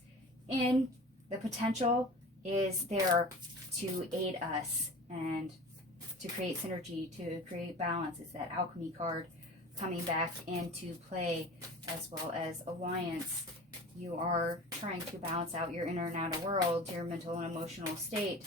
in, the potential is there to aid us and to create synergy, to create balance. It's that alchemy card coming back into play, as well as alliance. You are trying to balance out your inner and outer world, your mental and emotional state,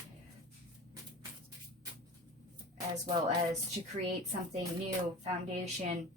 as well as to create something new, foundation.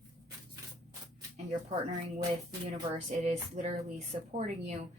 And you're partnering with the universe. It is literally supporting you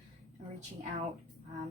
and reaching out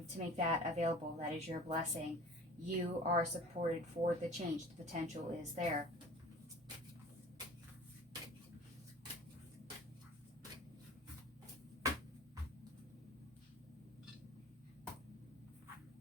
to make that available. That is your blessing. You are supported for the change. The potential is there.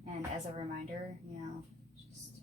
And as a reminder, you know, just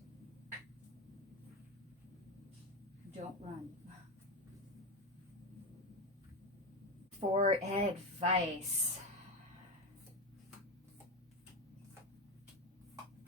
don't run. For advice,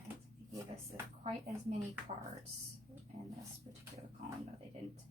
they gave us quite as many cards in this particular column. No, they didn't.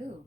Ooh.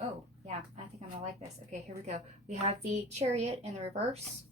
Oh, yeah, I think I'm going to like this. Okay, here we go. We have the Chariot in the reverse.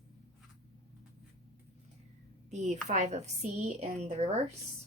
The Five of Sea in the reverse.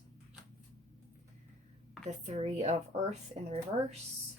The Three of Earth in the reverse.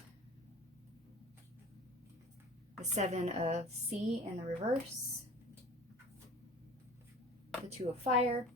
The Seven of Sea in the reverse. The Two of Fire.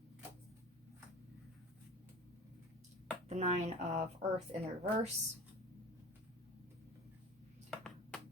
The Nine of Earth in the reverse.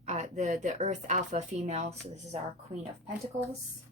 The Earth Alpha female, so this is our Queen of Pentacles.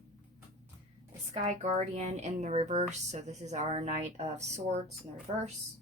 The Sky Guardian in the reverse, so this is our Knight of Swords in the reverse.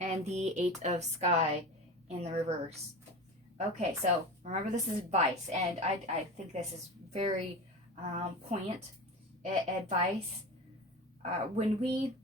And the Eight of Sky in the reverse. Okay, so remember, this is advice, and I think this is very poignant advice. When we,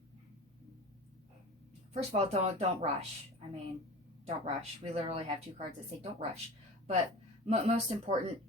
first of all, don't rush. I mean, don't rush. We literally have two cards that say don't rush. But most important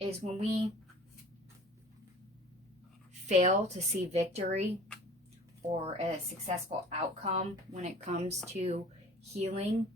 is when we fail to see victory or a successful outcome when it comes to healing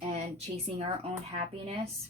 and chasing our own happiness,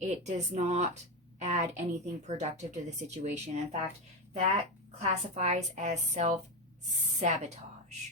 it does not add anything productive to the situation. In fact, that classifies as self-sabotage.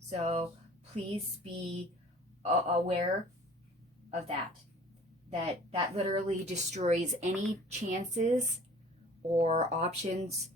So please be aware of that. That literally destroys any chances or options,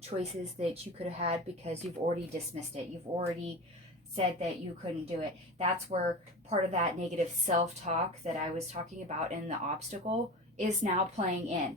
choices that you could have had because you've already dismissed it. You've already said that you couldn't do it. That's where part of that negative self-talk that I was talking about in the obstacle is now playing in.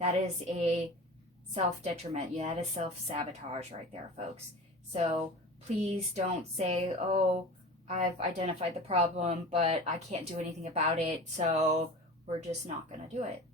That is a self-detriment. Yeah, that is self-sabotage right there, folks. So please don't say, oh, I've identified the problem, but I can't do anything about it, so we're just not going to do it.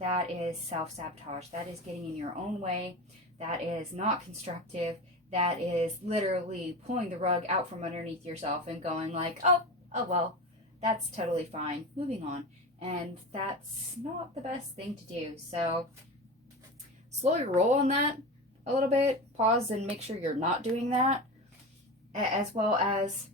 That is self-sabotage. That is getting in your own way. That is not constructive. That is literally pulling the rug out from underneath yourself and going like, oh well, that's totally fine. Moving on. And that's not the best thing to do. So slow your roll on that a little bit. Pause and make sure you're not doing that. As well as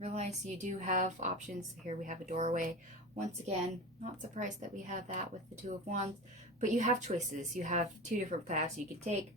realize you do have options. Here we have a doorway. Once again, not surprised that we have that with the Two of Wands. But you have choices. You have two different paths you can take.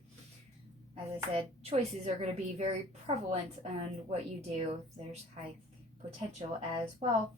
As I said, choices are going to be very prevalent in what you do. There's high potential as well.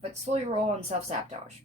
But slow your roll on self-sabotage.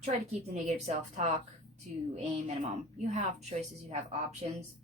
Try to keep the negative self-talk to a minimum. You have choices, you have options,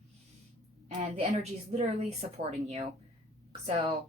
and the energy is literally supporting you. So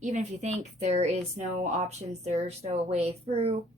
even if you think there is no options, there's no way through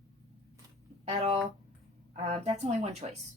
at all, that's only one choice.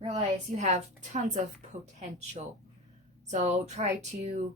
Realize you have tons of potential. So try to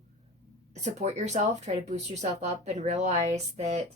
support yourself, try to boost yourself up, and realize that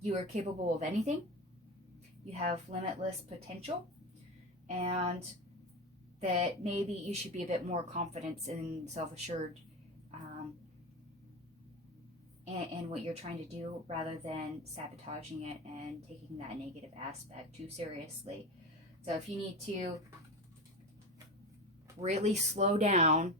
you are capable of anything. You have limitless potential, and that maybe you should be a bit more confident and self-assured in what you're trying to do, rather than sabotaging it and taking that negative aspect too seriously. So if you need to really slow down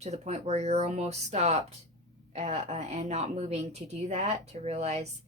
to the point where you're almost stopped and not moving, to do that, to realize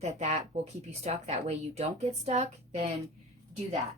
that will keep you stuck, that way you don't get stuck, then do that.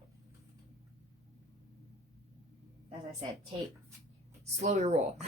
As I said, slow your roll.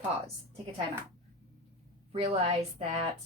Pause, take a time out. Realize that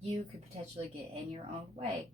you could potentially get in your own way.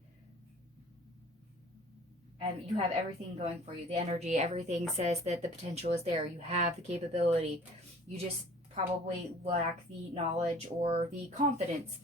And you have everything going for you. The energy, everything says that the potential is there. You have the capability. You just probably lack the knowledge or the confidence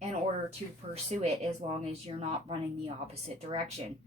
in order to pursue it, as long as you're not running the opposite direction.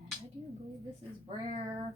And I do believe this is where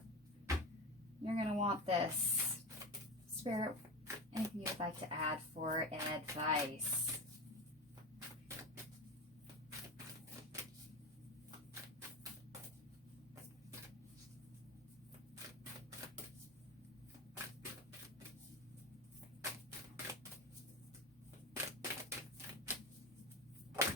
you're going to want this. Spirit, anything you'd like to add for advice?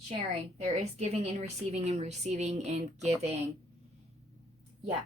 Sharing. There is giving and receiving and giving. Yeah,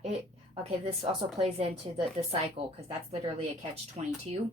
okay, this also plays into the cycle, because that's literally a catch-22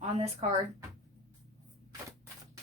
on this card.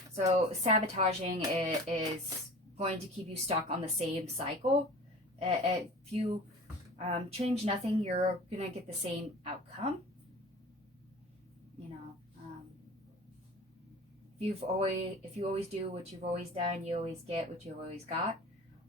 So sabotaging is going to keep you stuck on the same cycle. If you change nothing, you're going to get the same outcome. You know, if you always do what you've always done, you always get what you've always got,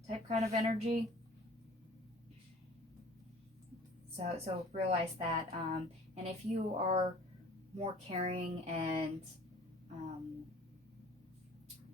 type kind of energy. So realize that, and if you are more caring and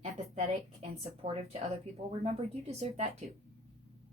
empathetic and supportive to other people, remember, you deserve that too.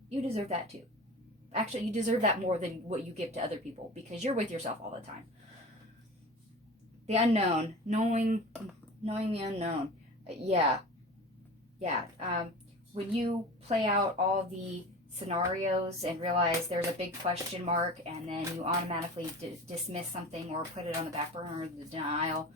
You deserve that too. Actually, you deserve that more than what you give to other people, because you're with yourself all the time. The unknown, knowing the unknown. Yeah. When you play out all the scenarios and realize there's a big question mark, and then you automatically dismiss something or put it on the back burner, the denial,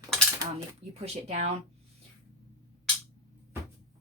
you push it down,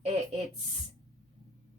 it's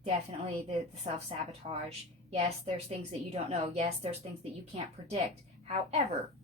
definitely the self-sabotage. Yes, there's things that you don't know. Yes, there's things that you can't predict. However,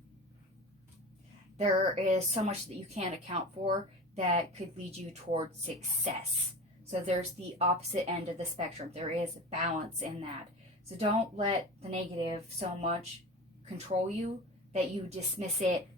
there is so much that you can't account for that could lead you towards success. So there's the opposite end of the spectrum. There is balance in that. So don't let the negative so much control you that you dismiss it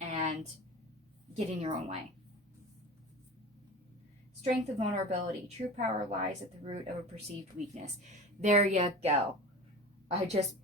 and get in your own way. Strength of vulnerability. True power lies at the root of a perceived weakness. There you go. I just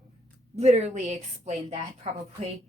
literally explained that probably.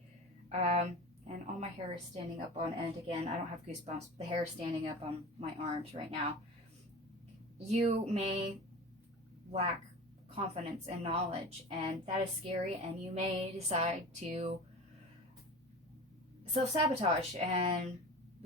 And all my hair is standing up on end again. I don't have goosebumps, but the hair is standing up on my arms right now. You may lack confidence and knowledge, and that is scary, and you may decide to self-sabotage and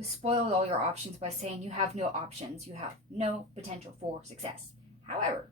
spoil all your options by saying you have no options, you have no potential for success. However,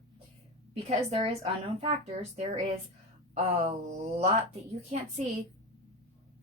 because there is unknown factors, there is a lot that you can't see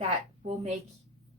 that will make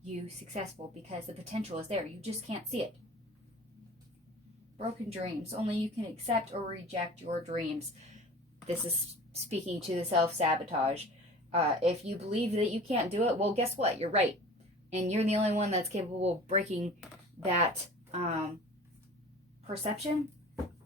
you successful, because the potential is there. You just can't see it. Broken dreams. Only you can accept or reject your dreams. This is speaking to the self-sabotage. If you believe that you can't do it, well, guess what? You're right. And you're the only one that's capable of breaking that perception,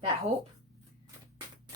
that hope,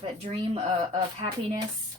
that dream of happiness.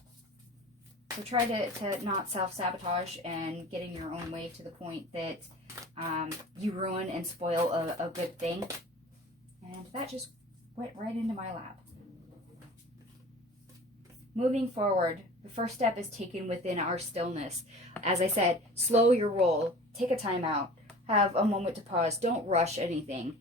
So try to not self-sabotage and get in your own way to the point that you ruin and spoil a good thing. And that just went right into my lap. Moving forward, the first step is taken within our stillness. As I said, slow your roll. Take a time out. Have a moment to pause. Don't rush anything.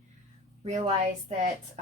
Realize that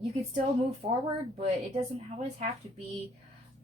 you can still move forward, but it doesn't always have to be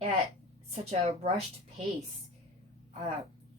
at such a rushed pace,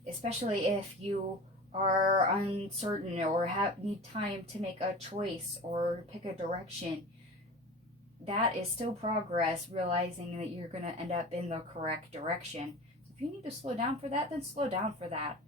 especially if you are uncertain or need time to make a choice or pick a direction. That is still progress, realizing that you're going to end up in the correct direction. If you need to slow down for that, then slow down for that.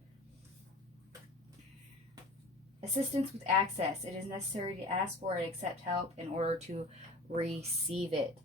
Assistance with access. It is necessary to ask for and accept help in order to receive it.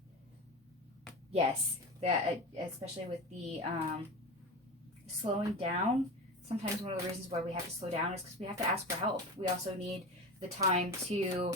Yes, that especially with the slowing down. Sometimes one of the reasons why we have to slow down is because we have to ask for help. We also need the time to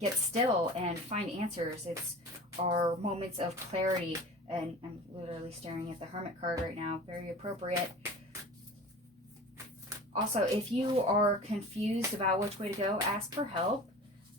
get still and find answers. It's our moments of clarity. And I'm literally staring at the Hermit card right now. Very appropriate. Also, if you are confused about which way to go, ask for help.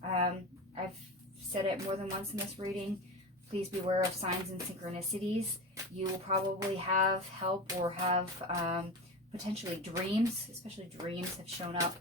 I've said it more than once in this reading. Please beware of signs and synchronicities. You will probably have help or have potentially dreams, especially dreams have shown up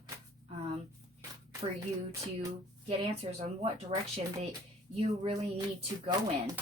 for you to get answers on what direction that you really need to go in.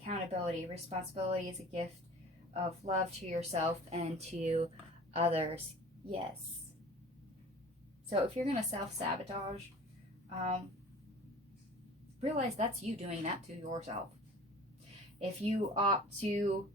Accountability. Responsibility is a gift of love to yourself and to others. Yes. So if you're going to self-sabotage, realize that's you doing that to yourself. If you opt to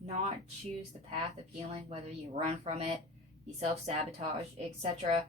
not choose the path of healing, whether you run from it, you self-sabotage, etc.,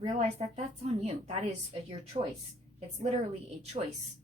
realize that that's on you. That is your choice. It's literally a choice.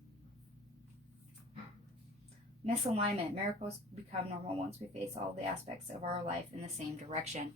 Misalignment. Miracles become normal once we face all the aspects of our life in the same direction.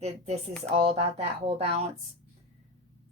This is all about that whole balance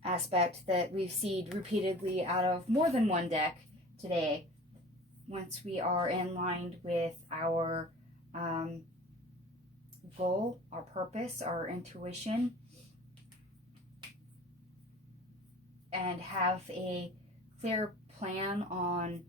aspect that we've seen repeatedly out of more than one deck today. Once we are in line with our goal, our purpose, our intuition, and have a clear plan on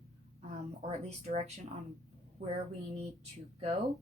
or at least direction on where we need to go,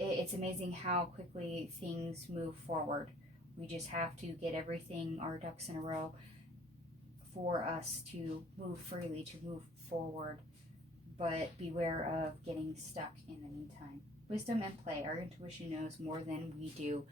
it's amazing how quickly things move forward. We just have to get everything, our ducks in a row, for us to move freely, to move forward. But beware of getting stuck in the meantime. Wisdom and play. Our intuition knows more than we do.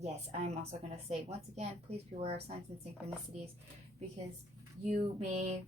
Yes, I'm also going to say, once again, please beware of signs and synchronicities, because you may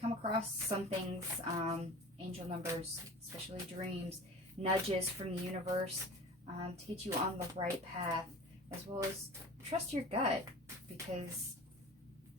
come across some things, angel numbers, especially dreams, nudges from the universe to get you on the right path, as well as trust your gut, because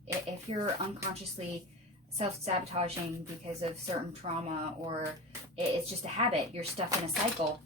if you're unconsciously self-sabotaging because of certain trauma, or it's just a habit, you're stuck in a cycle,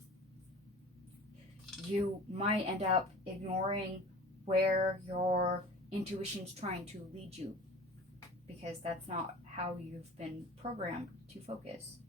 you might end up ignoring where your intuition's trying to lead you, because that's not how you've been programmed to focus.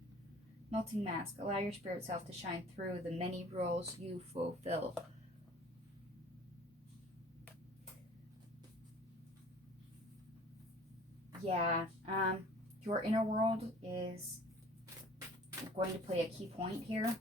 Melting mask. Allow your spirit self to shine through the many roles you fulfill. Yeah, your inner world is going to play a key point here.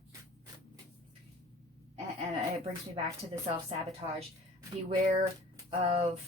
And it brings me back to the self-sabotage. Beware of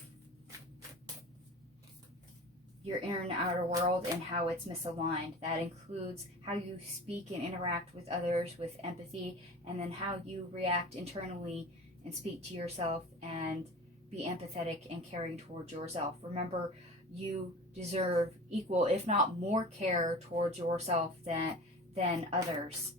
your inner and outer world and how it's misaligned. That includes how you speak and interact with others with empathy, and then how you react internally and speak to yourself and be empathetic and caring towards yourself. Remember, you deserve equal, if not more, care towards yourself than others.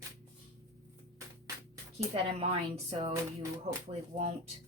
Keep that in mind, so you hopefully won't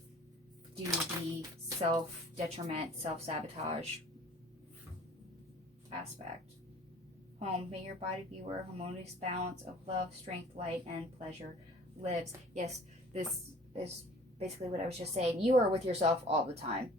do the self-detriment, self-sabotage aspect. Home. May your body be where a harmonious balance of love, strength, light, and pleasure lives. Yes, this is basically what I was just saying. You are with yourself all the time,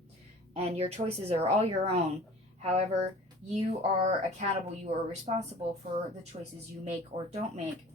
and your choices are all your own. However, you are accountable, you are responsible for the choices you make or don't make.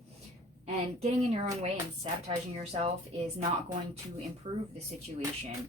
And getting in your own way and sabotaging yourself is not going to improve the situation.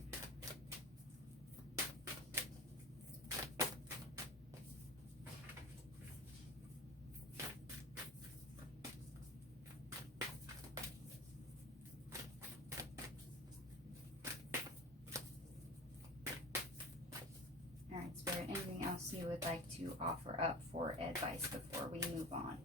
would like to offer up for advice before we move on?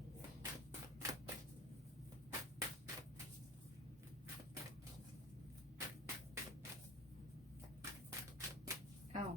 Oh,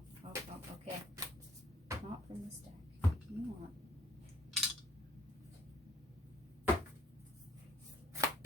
okay. Not from this deck. You want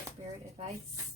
spirit advice?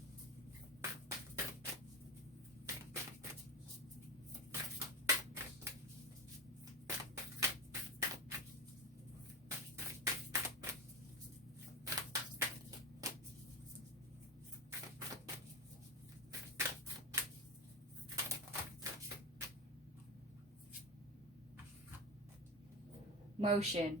Motion.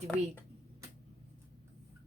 Do we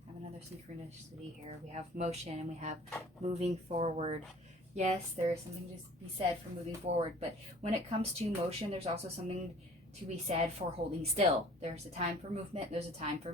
have another synchronicity here? We have motion and we have moving forward. Yes, there is something to be said for moving forward, but when it comes to motion, there's also something to be said for holding still. There's a time for movement. There's a time for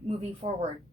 moving forward.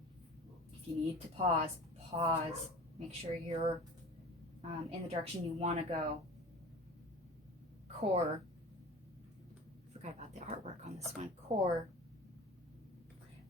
If you need to pause, pause. Make sure you're in the direction you want to go. Core. Forgot about the artwork on this one. Core,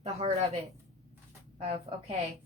the heart of it, of okay,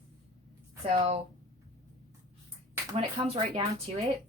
so when it comes right down to it,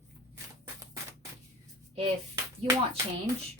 if you want change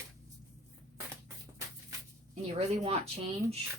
and you really want change,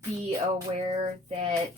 be aware that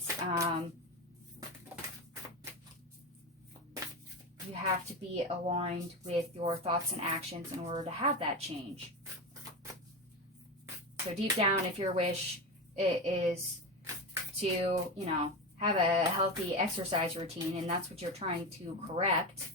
you have to be aligned with your thoughts and actions in order to have that change. So deep down, if your wish is to, you know, have a healthy exercise routine, and that's what you're trying to correct,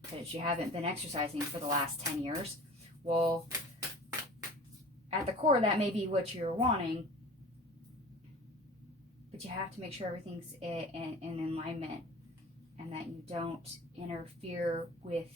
because you haven't been exercising for the last 10 years, well, at the core, that may be what you're wanting, but you have to make sure everything's in alignment, and that you don't interfere with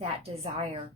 that desire.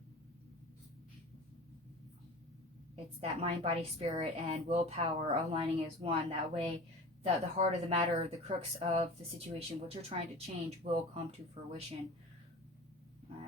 It's that mind, body, spirit, and willpower aligning as one. That way, the heart of the matter, the crux of the situation, what you're trying to change, will come to fruition.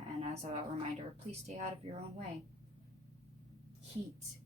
And as a reminder, please stay out of your own way. Heat.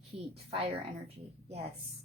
Heat, fire energy, yes.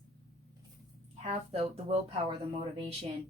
Have the willpower, the motivation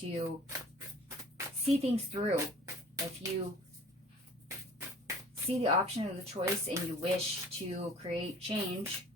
to see things through. If you see the option of the choice and you wish to create change,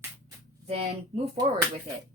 then move forward with it.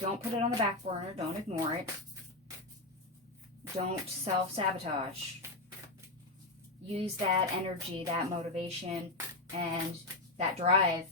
Don't put it on the back burner. Don't ignore it. Don't self-sabotage. Use that energy, that motivation, and that drive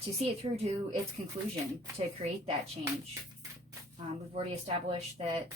to see it through to its conclusion, to create that change. We've already established that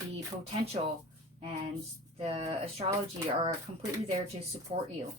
the potential and the astrology are completely there to support you.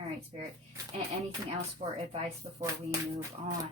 All right, Spirit. Anything else for advice before we move on?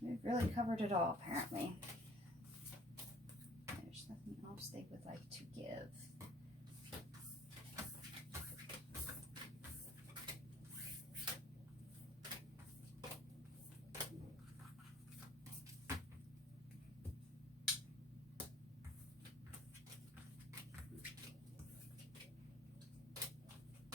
We've really covered it all, apparently. There's nothing else they would like to give.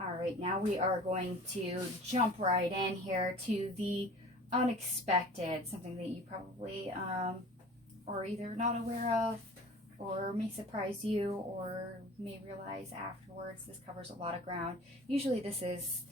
All right, now we are going to jump right in here to the unexpected, something that you probably are either not aware of or may surprise you or may realize afterwards. This covers a lot of ground. Usually this is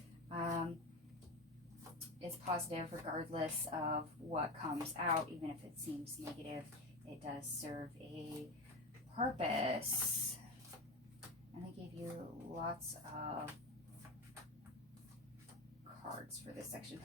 it's positive regardless of what comes out, even if it seems negative. It does serve a purpose. And I gave you lots of cards for this section.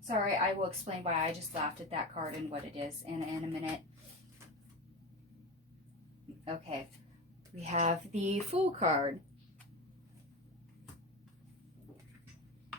Sorry, I will explain why I just laughed at that card and what it is in a minute. Okay, we have the Fool card.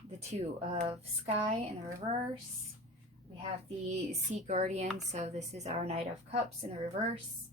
The Two of Sky in the reverse. We have the Sea Guardian, so this is our Knight of Cups in the reverse.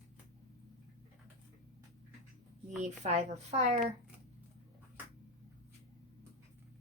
The Five of Fire.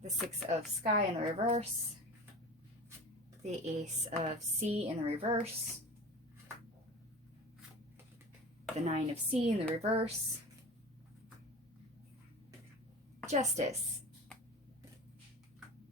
The Six of Sky in the reverse. The Ace of Sea in the reverse. The Nine of Sea in the reverse. Justice.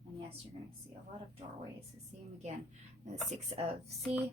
And yes, you're going to see a lot of doorways. Let's see them again. The Six of Sea.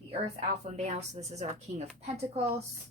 The Earth Alpha Male, so this is our King of Pentacles.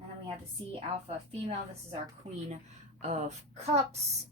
And then we have the Sea Alpha Female. This is our Queen of Cups.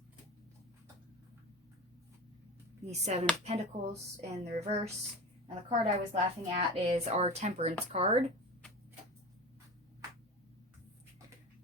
The Seven of Pentacles in the reverse. And the card I was laughing at is our Temperance card.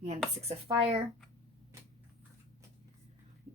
We have the Six of Fire.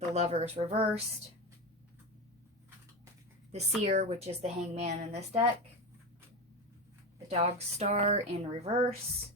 The Lovers reversed. The Seer, which is the Hangman in this deck. The Dog Star in reverse.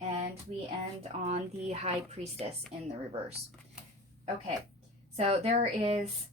And we end on the High Priestess in the reverse. Okay, so there is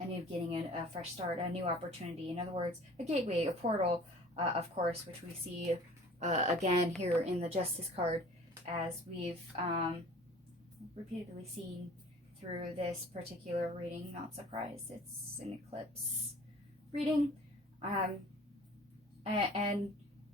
a new beginning, a fresh start, a new opportunity. In other words, a gateway, a portal, of course, which we see again here in the Justice card, as we've repeatedly seen through this particular reading. Not surprised, it's an eclipse reading, and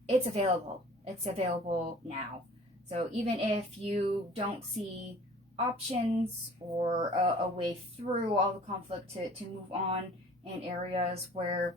it's available. It's available now. So even if you don't see options or a way through all the conflict to move on in areas where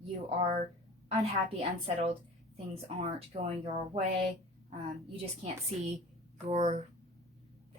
you are unhappy, unsettled, things aren't going your way, you just can't see your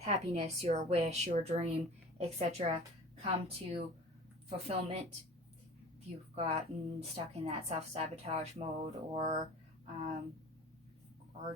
happiness, your wish, your dream, etc. come to fulfillment. If you've gotten stuck in that self-sabotage mode or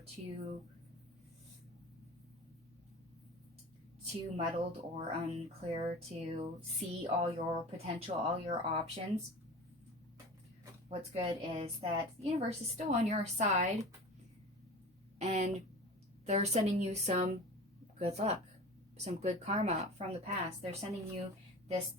too muddled or unclear to see all your potential, all your options, what's good is that the universe is still on your side and they're sending you some good luck, some good karma from the past. They're sending you this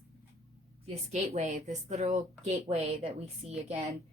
gateway, this literal gateway that we see again,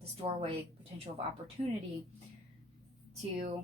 this doorway, potential of opportunity to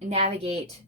navigate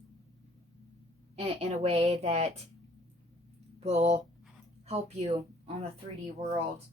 in a way that will help you on the 3D world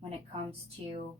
when it comes to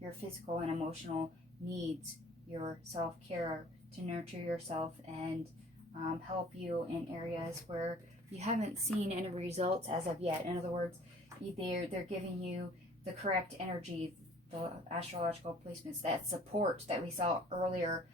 your physical and emotional needs, your self-care, to nurture yourself and help you in areas where you haven't seen any results as of yet. In other words, they're giving you the correct energy, the astrological placements, that support that we saw earlier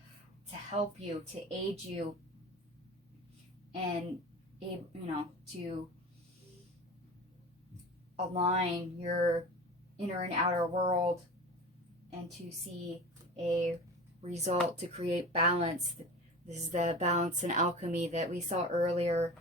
to help you, to aid you, and to align your inner and outer world and to see a result, to create balance. This is the balance and alchemy that we saw earlier,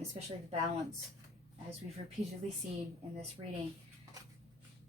especially the balance, as we've repeatedly seen in this reading,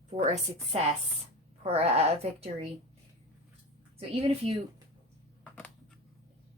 for a success, for a victory. So even if you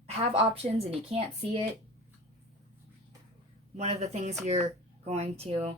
have options and you can't see it, one of the things you're going to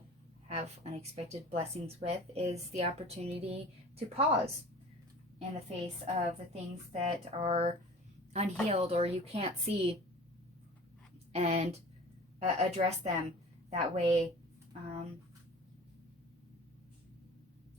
have unexpected blessings with is the opportunity to pause in the face of the things that are unhealed or you can't see, and address them. That way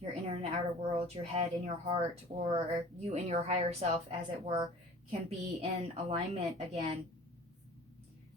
your inner and outer world, your head and your heart, or you and your higher self, as it were, can be in alignment again.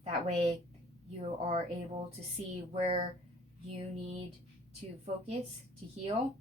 That way you are able to see where you need to focus to heal,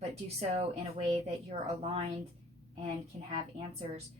but do so in a way that you're aligned and can have answers,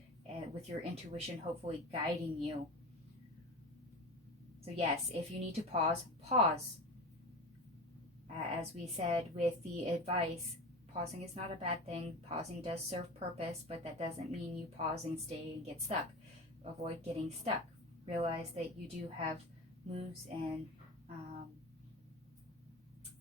with your intuition hopefully guiding you. So yes, if you need to pause. As we said with the advice, pausing is not a bad thing. Pausing does serve purpose, but that doesn't mean you pause and stay and get stuck. Avoid getting stuck. Realize that you do have moves and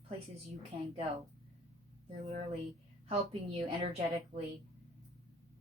places you can go. They're literally helping you energetically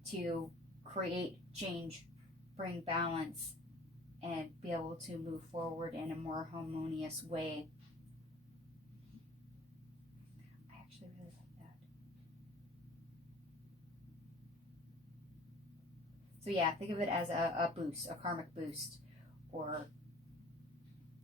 to create change, bring balance, and be able to move forward in a more harmonious way. I actually really like that. So yeah, think of it as a boost, a karmic boost, or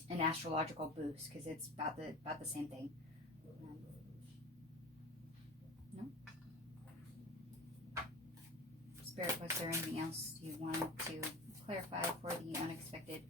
an astrological boost, because it's about the same thing. No? Spirit, was there anything else you wanted to clarify for the unexpected?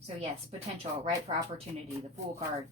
So yes, potential, ripe for opportunity, the Fool card.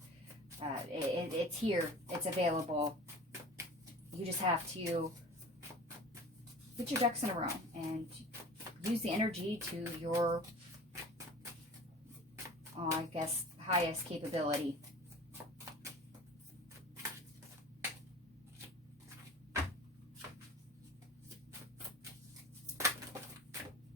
It's here, it's available. You just have to put your ducks in a row and use the energy to your, I guess, highest capability.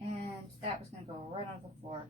And that was going to go right onto the floor.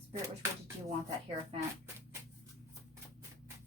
Spirit, which way did you want that Hierophant?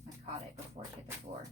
I caught it before it hit the floor.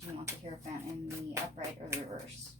Do you want the Hierophant in the upright or the reverse?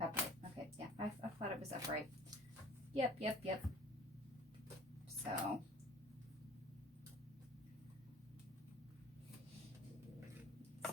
Upright. Okay, yeah, I thought it was upright. Yep. So,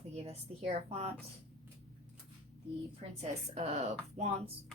they gave us the Hierophant, the Princess of Wands,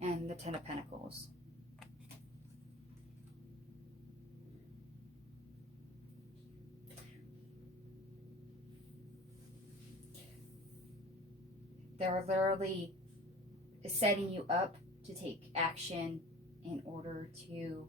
and the Ten of Pentacles. They're literally setting you up to take action in order to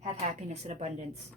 have happiness and abundance.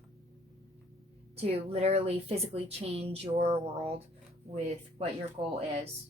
To literally physically change your world with what your goal is.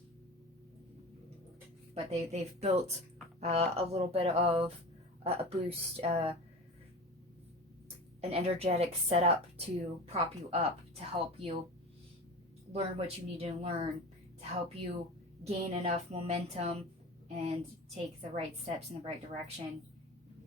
But they've built a little bit of a boost, an energetic setup to prop you up, to help you learn what you need to learn, to help you gain enough momentum and take the right steps in the right direction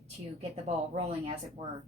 to get the ball rolling, as it were,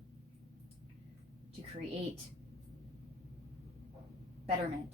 to create betterment.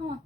Huh.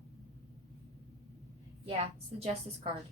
Yeah, it's the Justice card.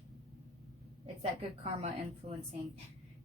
It's that good karma influencing.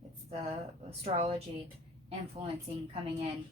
It's the astrology influencing coming in.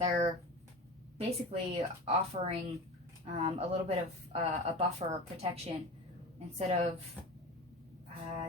They're basically offering a little bit of a buffer or protection, instead of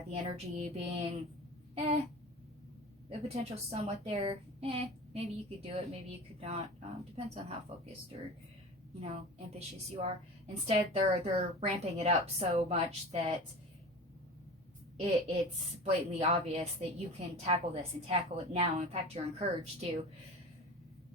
the energy being the potential's somewhat there, maybe you could do it, maybe you could not, depends on how focused or ambitious you are. Instead, they're ramping it up so much that it's blatantly obvious that you can tackle this and tackle it now. In fact, you're encouraged to.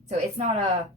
So it's not a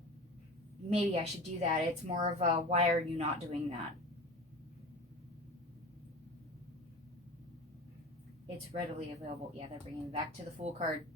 maybe I should do that. It's more of a why are you not doing that? It's readily available. Yeah, they're bringing it back to the Fool card.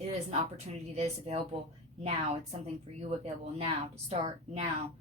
It is an opportunity that is available now. It's something for you available now, to start now.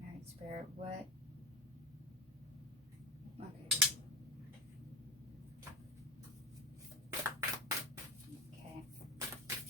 All right, Spirit, what? Okay.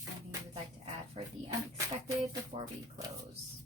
Anything you would like to add for the unexpected before we close?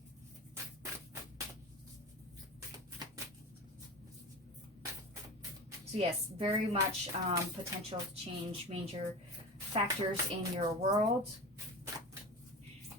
So yes, very much potential to change major factors in your world,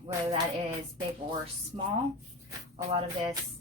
whether that is big or small. A lot of this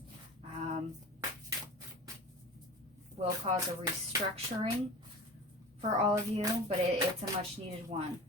will cause a restructuring for all of you, but it's a much needed one.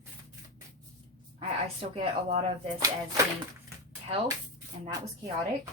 I still get a lot of this as being health, and that was chaotic.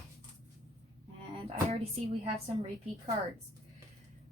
And I already see we have some repeat cards.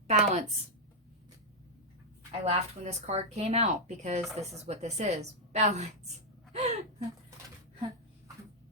Balance. I laughed when this card came out because this is what this is. Balance.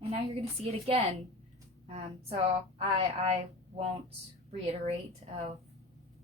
And now you're going to see it again. So I won't reiterate of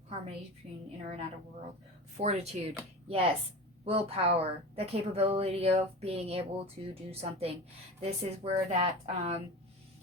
harmony between inner and outer world. Fortitude. Yes. Willpower. The capability of being able to do something. This is where that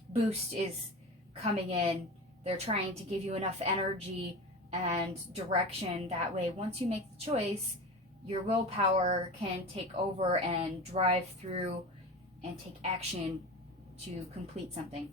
boost is coming in. They're trying to give you enough energy and direction. That way, once you make the choice, your willpower can take over and drive through and take action to complete something.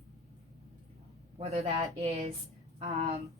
Whether that is, an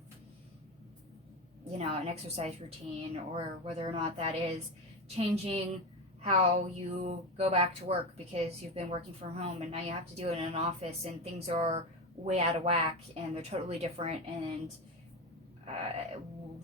exercise routine, or whether or not that is changing how you go back to work because you've been working from home and now you have to do it in an office and things are way out of whack and they're totally different, and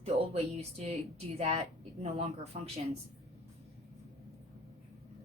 the old way you used to do that no longer functions.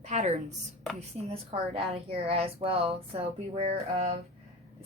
Patterns. We've seen this card out of here as well, so beware of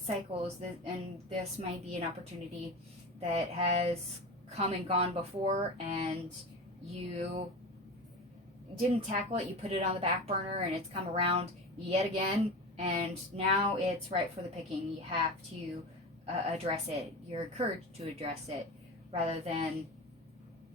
cycles, and this might be an opportunity that has come and gone before and you didn't tackle it. You put it on the back burner and it's come around yet again, and now it's right for the picking. You have to address it. You're encouraged to address it rather than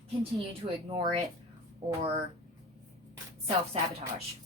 continue to ignore it or self-sabotage.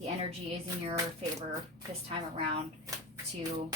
The energy is in your favor this time around to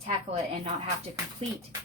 tackle it and not have to complete,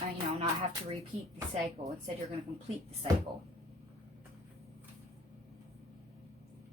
not have to repeat the cycle. Instead, you're going to complete the cycle.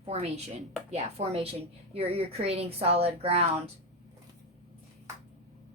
Formation. Yeah, formation. You're creating solid ground.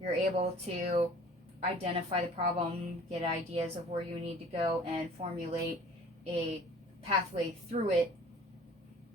You're able to identify the problem, get ideas of where you need to go, and formulate a pathway through it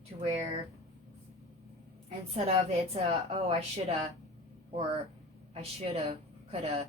to where instead of it's I shoulda, or I shoulda, coulda,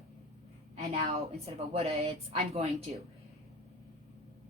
and now instead of a woulda, it's I'm going to.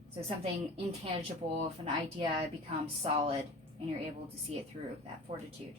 So something intangible of an idea becomes solid and you're able to see it through. That fortitude.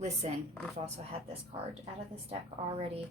Listen, we've also had this card out of this deck already.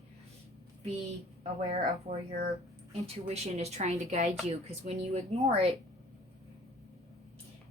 Be aware of where your intuition is trying to guide you, because when you ignore it,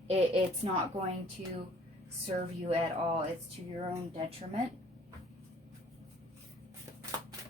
it's not going to serve you at all. It's to your own detriment.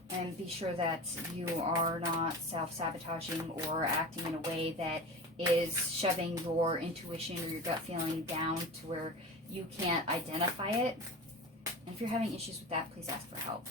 And be sure that you are not self-sabotaging or acting in a way that is shoving your intuition or your gut feeling down to where you can't identify it. And if you're having issues with that, please ask for help.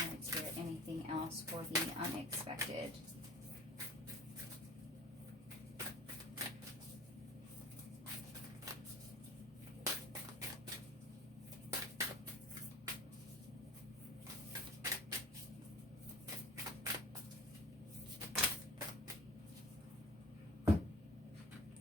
Alright, Spirit, anything else for the unexpected?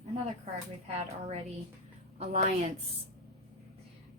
Another card we've had already, Alliance.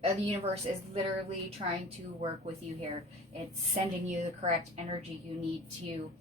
The universe is literally trying to work with you here. It's sending you the correct energy you need to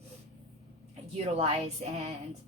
utilize and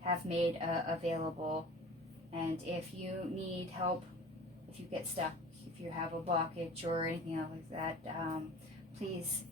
have made available. And if you need help, if you get stuck, if you have a blockage or anything else like that, please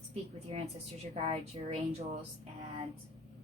speak with your ancestors, your guides, your angels, and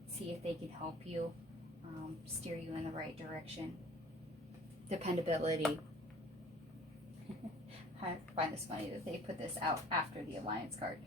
see if they can help you. Steer you in the right direction. Dependability. I find this funny that they put this out after the Alliance card.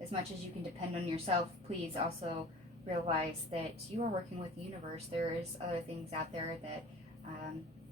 As much as you can depend on yourself, please also realize that you are working with the universe. There is other things out there that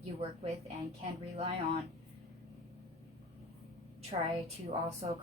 you work with and can rely on. Try to also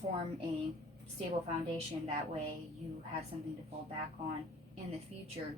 form a stable foundation. That way you have something to fall back on in the future.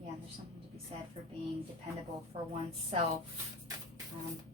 Yeah, there's something to be said for being dependable for oneself.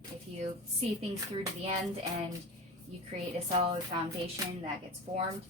If you see things through to the end and you create a solid foundation that gets formed,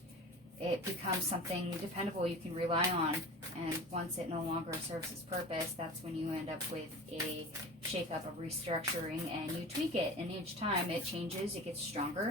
it becomes something dependable you can rely on. And once it no longer serves its purpose, that's when you end up with a shake-up, a restructuring, and you tweak it. And each time it changes, it gets stronger,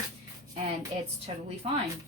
and it's totally fine.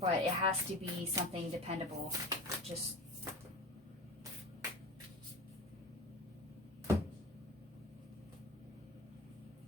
but it has to be something dependable. Just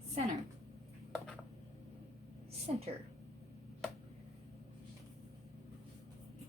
center. Center.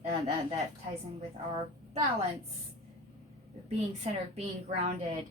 That ties in with our balance, being centered, being grounded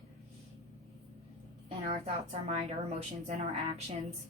in our thoughts, our mind, our emotions, and our actions.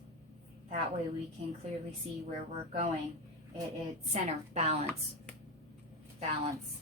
That way we can clearly see where we're going. It's center, balance. Balance.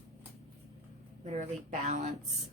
Literally balance.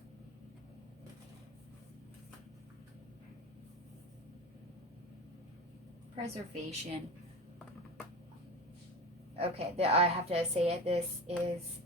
Preservation. Okay, I have to say it. This is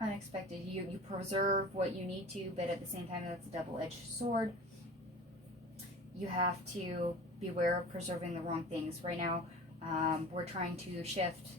unexpected. You preserve what you need to, but at the same time, that's a double-edged sword. You have to beware of preserving the wrong things. Right now, we're trying to shift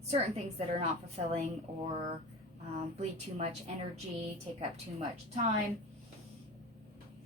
certain things that are not fulfilling or bleed too much energy, take up too much time,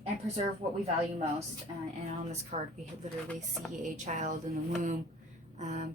and preserve what we value most. And on this card, we literally see a child in the womb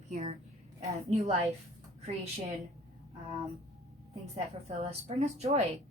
here. New life, creation, things that fulfill us, bring us joy,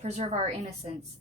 preserve our innocence.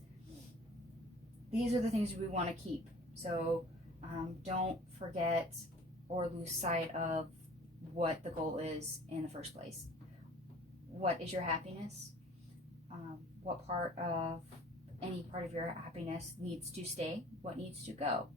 These are the things we want to keep. So don't forget or lose sight of what the goal is in the first place. What is your happiness? What part of any part of your happiness needs to stay? What needs to go?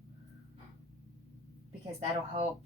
Because that'll help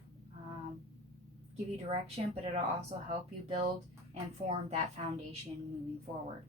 give you direction, but it'll also help you build and form that foundation moving forward.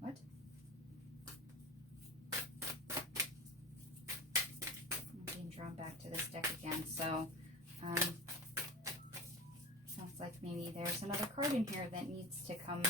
What? I'm being drawn back to this deck again, so sounds like maybe there's another card in here that needs to come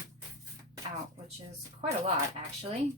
out, which is quite a lot, actually.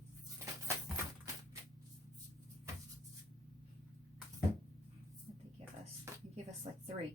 What did they give us? They give us like 3.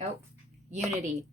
Oh, unity.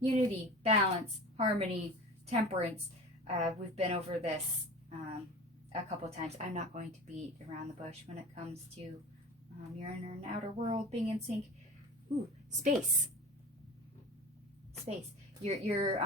Unity, balance, harmony, temperance. We've been over this a couple times. I'm not going to beat around the bush when it comes to your inner and outer world being in sync. Ooh, space. Space. You're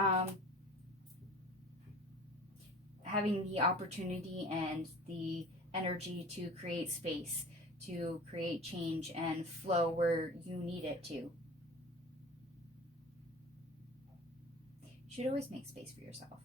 having the opportunity and the energy to create space, to create change and flow where you need it to. You should always make space for yourself.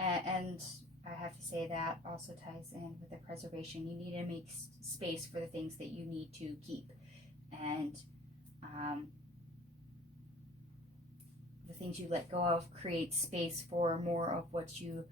And I have to say that also ties in with the preservation. You need to make space for the things that you need to keep. And the things you let go of create space for more of what you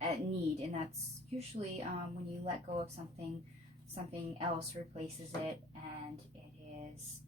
need. And that's usually when you let go of something, something else replaces it, and it is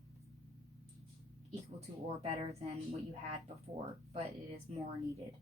equal to or better than what you had before, but it is more needed.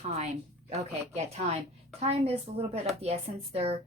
Time. Okay, yeah, time. Time is a little bit of the essence. They're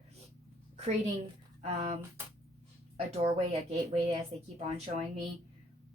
creating a doorway, a gateway, as they keep on showing me,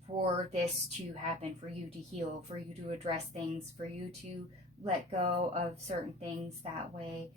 for this to happen, for you to heal, for you to address things, for you to let go of certain things. That way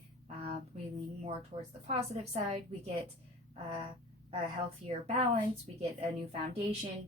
we lean more towards the positive side. We get a healthier balance. We get a new foundation.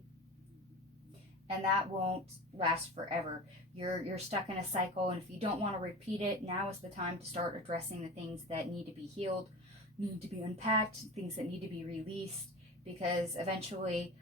And that won't last forever. You're stuck in a cycle, and if you don't want to repeat it, now is the time to start addressing the things that need to be healed, need to be unpacked, things that need to be released, because eventually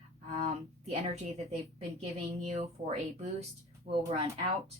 the energy that they've been giving you for a boost will run out.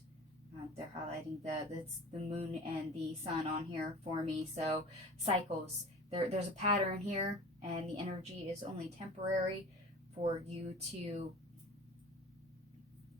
They're highlighting the moon and the sun on here for me. So cycles. There's a pattern here, and the energy is only temporary for you to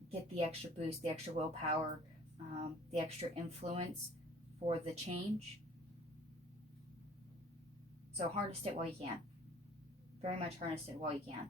get the extra boost, the extra willpower, the extra influence for the change. So harness it while you can. Very much harness it while you can.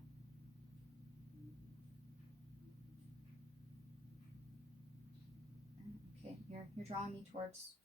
Okay, you're drawing me towards...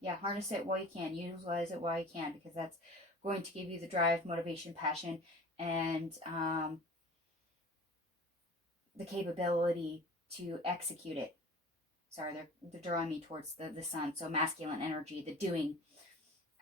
Yeah, harness it while you can. Utilize it while you can, because that's going to give you the drive, motivation, passion, and the capability to execute it. sorry, they're drawing me towards the sun. So masculine energy, the doing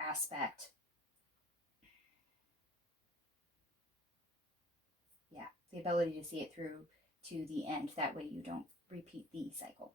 aspect. Yeah, the ability to see it through to the end. That way you don't repeat the cycle.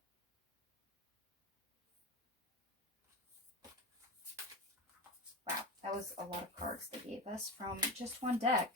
Wow, that was a lot of cards they gave us from just one deck.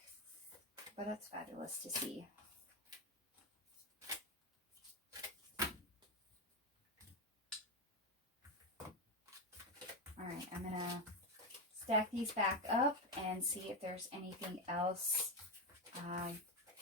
But that's fabulous to see. Alright, I'm going to stack these back up and see if there's anything else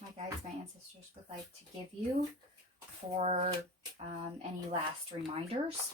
my guides, my ancestors would like to give you for any last reminders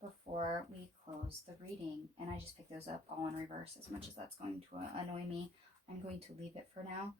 before we close the reading. And I just picked those up all in reverse. As much as that's going to annoy me, I'm going to leave it for now.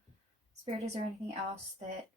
Spirit, is there anything else that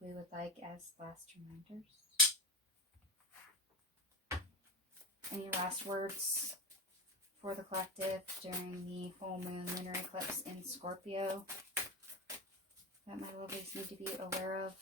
we would like as last reminders? Any last words for the collective during the full moon lunar eclipse in Scorpio that my lovelies need to be aware of?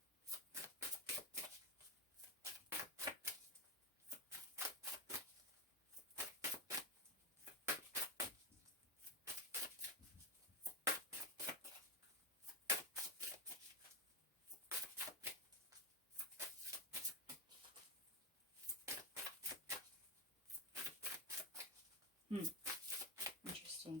Interesting.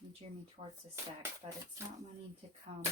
You drew me towards this deck, but it's not wanting to come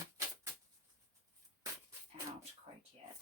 out quite yet.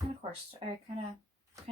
And of course, I kind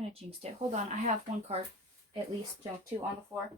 of jinxed it. Hold on, I have one card, at least, no, 2 on the floor.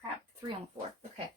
Crap, 3 on the floor. Okay.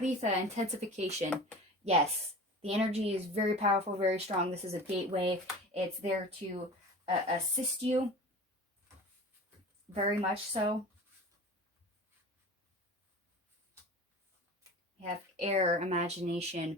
Letha, intensification. Yes, the energy is very powerful, very strong. This is a gateway. It's there to assist you. Very much so. We have air, imagination.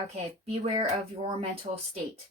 Okay, beware of your mental state.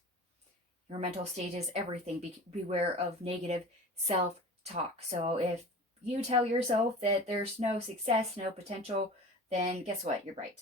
Your mental state is everything. Beware of negative self-talk. So if you tell yourself that there's no success, no potential, then guess what? You're right.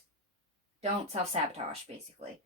Don't self-sabotage, basically.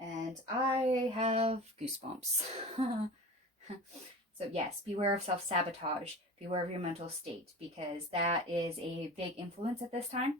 And I have goosebumps. So yes, beware of self-sabotage. Beware of your mental state, because that is a big influence at this time.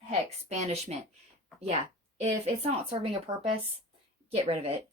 Hex, banishment. Yeah, if it's not serving a purpose, get rid of it.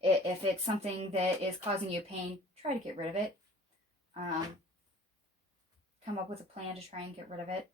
If it's something that is causing you pain, try to get rid of it. Come up with a plan to try and get rid of it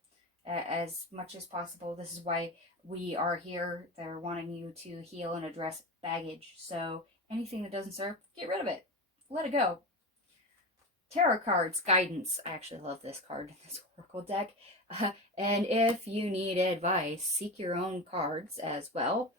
as much as possible. This is why we are here. They're wanting you to heal and address baggage. So anything that doesn't serve, get rid of it. Let it go. Tarot cards, guidance. I actually love this card in this oracle deck. And if you need advice, seek your own cards as well.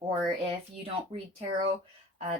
Or if you don't read tarot,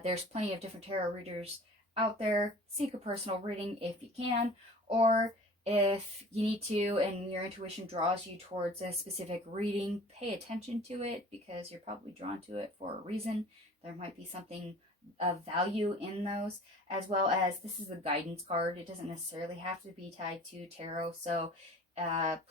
there's plenty of different tarot readers out there. Seek a personal reading if you can. Or if you need to and your intuition draws you towards a specific reading, pay attention to it, because you're probably drawn to it for a reason. There might be something of value in those, as well as this is a guidance card. It doesn't necessarily have to be tied to tarot. So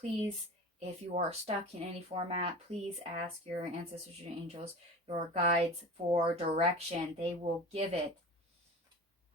please, if you are stuck in any format, please ask your ancestors, your angels, your guides for direction. They will give it.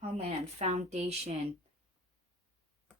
Homeland, foundation.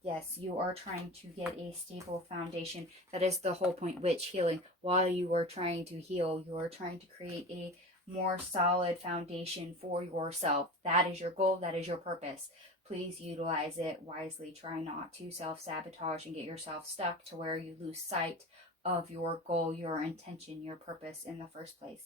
Yes, you are trying to get a stable foundation. That is the whole point, witch healing. While you are trying to heal, you are trying to create a more solid foundation for yourself. That is your goal. That is your purpose. Please utilize it wisely. Try not to self-sabotage and get yourself stuck to where you lose sight of your goal, your intention, your purpose in the first place.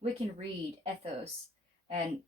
We can read ethos, and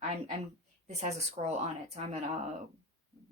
this has a scroll on it, so I'm gonna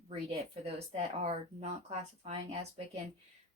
read it for those that are not classifying as Wiccan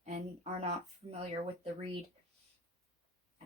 and are not familiar with the read.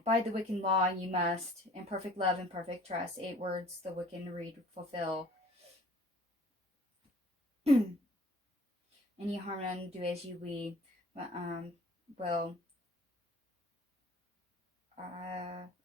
By the Wiccan law, you must, in perfect love and perfect trust, 8 words the Wiccan read fulfill. Any harm none, do as you we, will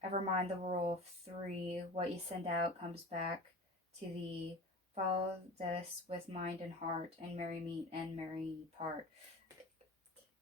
ever mind the rule of 3. What you send out comes back to thee. Follow this with mind and heart, and merry meet and merry part.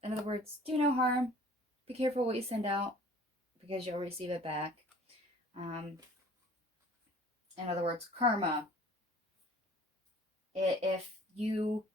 In other words, do no harm. Be careful what you send out, because you'll receive it back. In other words, karma. If you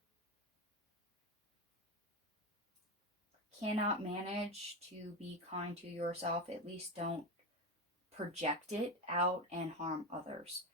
cannot manage to be kind to yourself, at least don't project it out and harm others.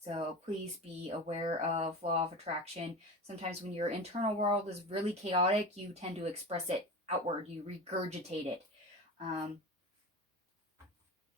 So please be aware of law of attraction. Sometimes when your internal world is really chaotic, you tend to express it outward. You regurgitate it.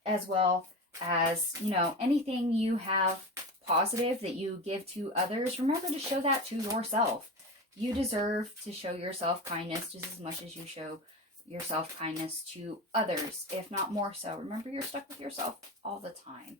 As well as, anything you have positive that you give to others, remember to show that to yourself. You deserve to show yourself kindness just as much as you show yourself kindness to others, if not more so. Remember, you're stuck with yourself all the time.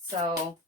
So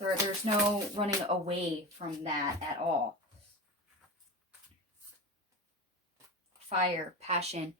there's no running away from that at all. Fire, passion.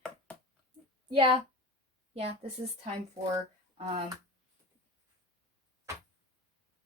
Yeah, this is time for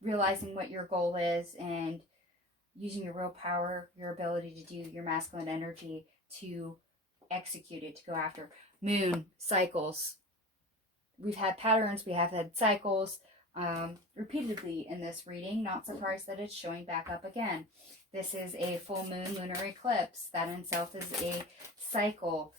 realizing what your goal is and using your real power, your ability to do your masculine energy to execute it, to go after. Moon cycles. We've had patterns, we have had cycles repeatedly in this reading. Not surprised that it's showing back up again. This is a full moon lunar eclipse. That in itself is a cycle.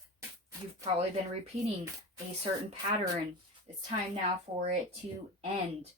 You've probably been repeating a certain pattern. It's time now for it to end,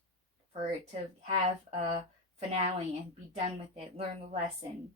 for it to have a finale and be done with it. Learn the lesson,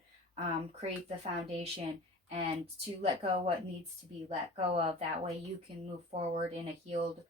create the foundation, and to let go what needs to be let go of. That way you can move forward in a healed,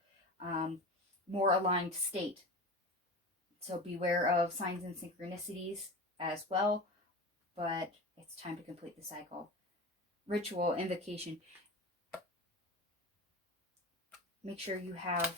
more aligned state. So beware of signs and synchronicities as well, but it's time to complete the cycle. Ritual, invocation. Make sure you have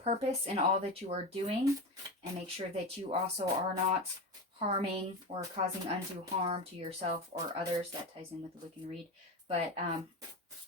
purpose in all that you are doing, and make sure that you also are not harming or causing undue harm to yourself or others. That ties in with the Wiccan read, but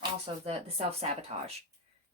also the self-sabotage.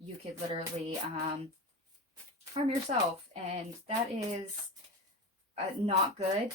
You could literally harm yourself, and that is not good.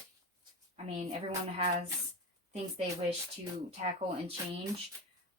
I mean, everyone has things they wish to tackle and change,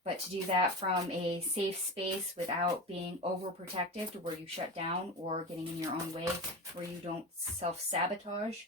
but to do that from a safe space without being overprotective to where you shut down or getting in your own way, where you don't self-sabotage,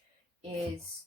is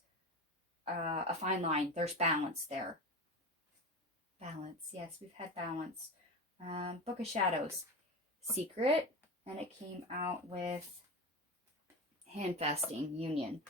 a fine line. There's balance there. Balance. Yes, we've had balance. Book of Shadows. Secret. And it came out with Handfasting Union.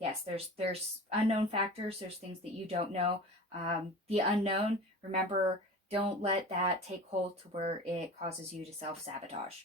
Yes, there's unknown factors. There's things that you don't know. The unknown, remember, don't let that take hold to where it causes you to self-sabotage.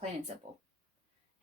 Plain and simple.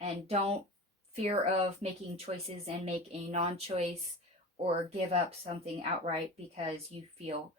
And don't fear of making choices and make a non-choice or give up something outright because you feel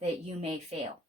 that you may fail.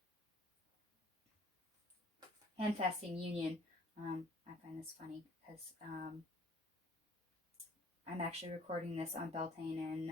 Handfasting Union. I find this funny because I'm actually recording this on Beltane, and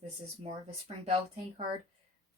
this is more of a spring Beltane card,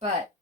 but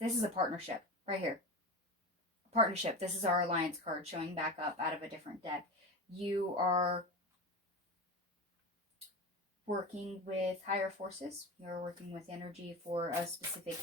this is a partnership right here. A partnership. This is our alliance card showing back up out of a different deck. You are working with higher forces. You're working with energy for a specific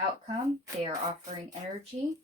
outcome. They are offering energy,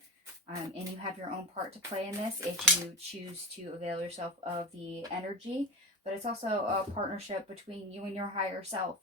and you have your own part to play in this if you choose to avail yourself of the energy. But it's also a partnership between you and your higher self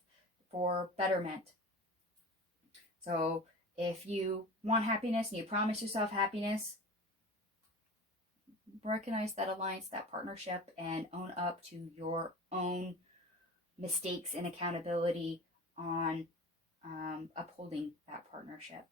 for betterment. So if you want happiness and you promise yourself happiness, recognize that alliance, that partnership, and own up to your own mistakes and accountability on upholding that partnership.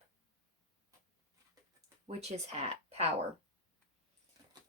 Witch's hat. Power.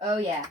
Oh yeah.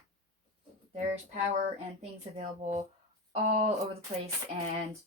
There's power and things available all over the place, and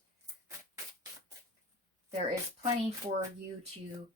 there is plenty for you to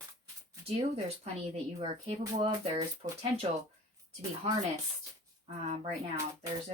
do. There's plenty that you are capable of. There's potential to be harnessed right now. There's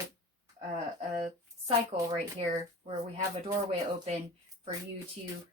a cycle right here where we have a doorway open for you to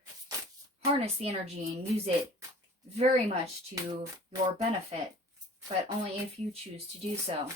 harness the energy and use it very much to your benefit, but only if you choose to do so.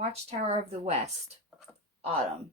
Watchtower of the West, autumn.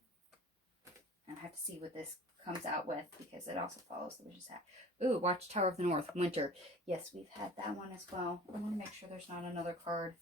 And I have to see what this comes out with because it also follows the Witch's Hat. Ooh, Watchtower of the North, winter. Yes, we've had that one as well. I want to make sure there's not another card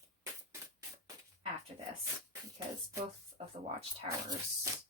after this because both of the Watchtowers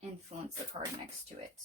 influence the card next to it.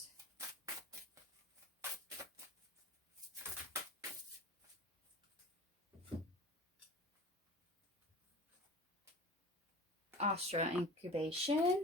Astra incubation,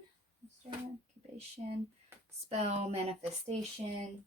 spell manifestation,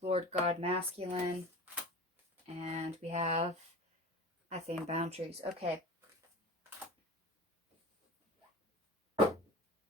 Lord God masculine, and we have Athame boundaries. Okay.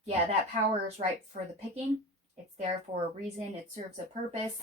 Yeah, that power is ripe for the picking. It's there for a reason. It serves a purpose.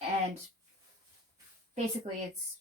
And basically it's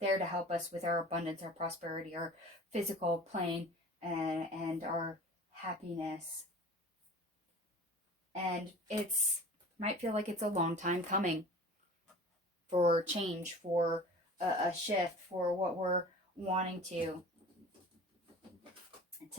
there to help us with our abundance, our prosperity, our physical plane, and our happiness. And it's might feel like it's a long time coming for change, for a shift, for what we're wanting to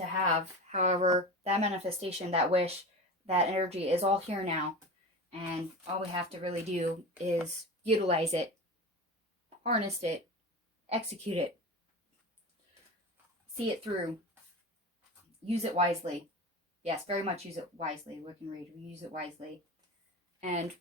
have. However, that manifestation, that wish, that energy is all here now. And all we have to really do is utilize it, harness it, execute it, see it through, use it wisely. Yes, very much use it wisely. We can read, use it wisely, and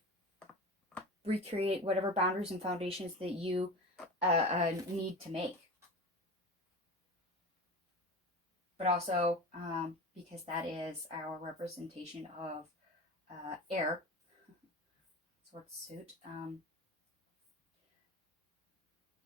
recreate whatever boundaries and foundations that you need to make. But also, because that is our representation of air, sort of suit,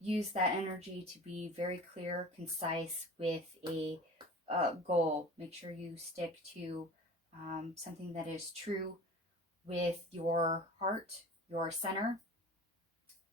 use that energy to be very clear, concise, with a goal. Make sure you stick to something that is true with your heart, your center,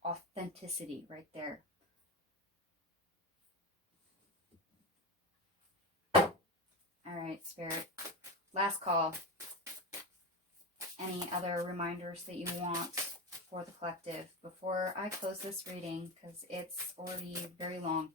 authenticity right there. All right, Spirit. Last call. Any other reminders that you want for the collective before I close this reading, because it's already very long.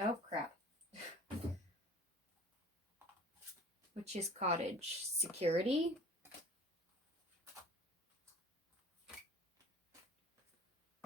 Oh, crap. Witch's Cottage. Security.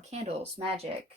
Candles. Magic.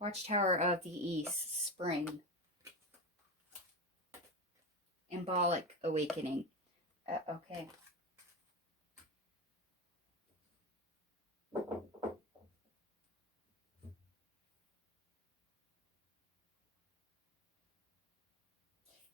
Watchtower of the East. Spring. Embolic awakening. Okay.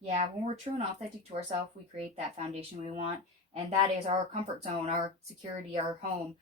Yeah, when we're true and authentic to ourselves, we create that foundation we want. And that is our comfort zone, our security, our home.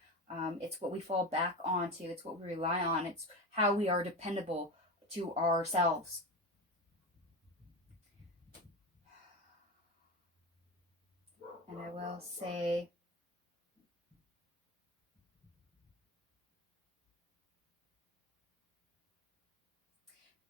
It's what we fall back onto. It's what we rely on. It's how we are dependable to ourselves. And I will say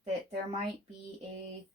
that there might be a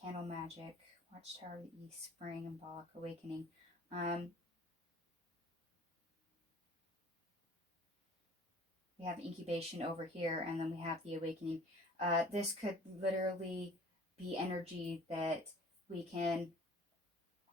candle magic, Watchtower of the East, Spring, and Embolic awakening. We have incubation over here, and then we have the awakening. This could literally be energy that we can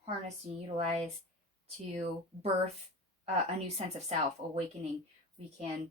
harness and utilize to birth a new sense of self, awakening. We can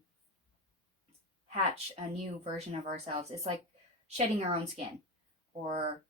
hatch a new version of ourselves. It's like shedding our own skin, or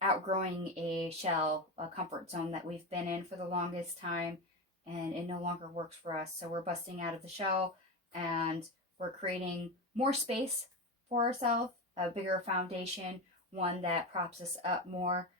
outgrowing a shell, a comfort zone that we've been in for the longest time, and it no longer works for us. So we're busting out of the shell, and we're creating more space for ourselves, a bigger foundation, one that props us up more,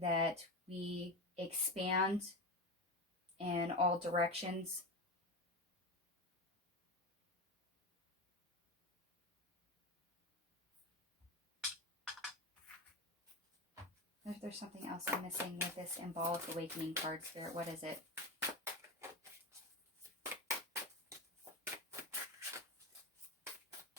that we expand in all directions. If there's something else I'm missing with this Embolic Awakening card, Spirit, what is it?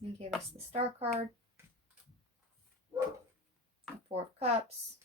And give us the Star card, the Four of Cups,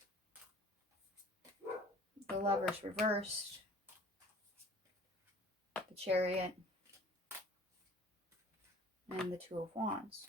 the Lovers reversed, the Chariot, and the Two of Wands.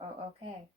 Okay.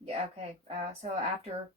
Yeah, okay. So after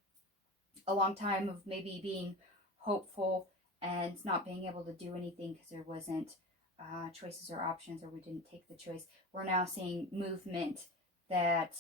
a long time of maybe being hopeful and not being able to do anything because there wasn't choices or options, or we didn't take the choice, we're now seeing movement that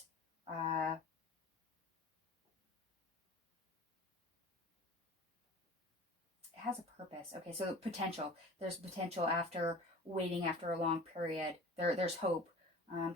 has a purpose. Okay, so potential. There's potential after waiting after a long period. There's hope,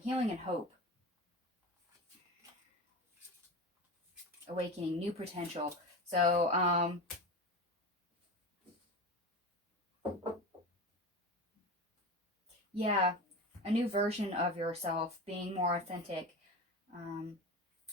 healing and hope, awakening, new potential. So yeah, a new version of yourself, being more authentic.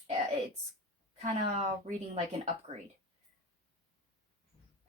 It's kind of reading like an upgrade,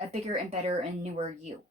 a bigger and better and newer you,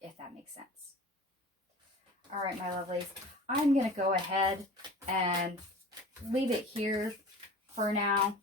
if that makes sense. All right, my lovelies, I'm going to go ahead and leave it here for now.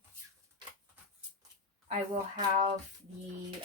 I will have the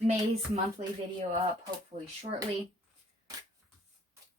May's monthly video up hopefully shortly.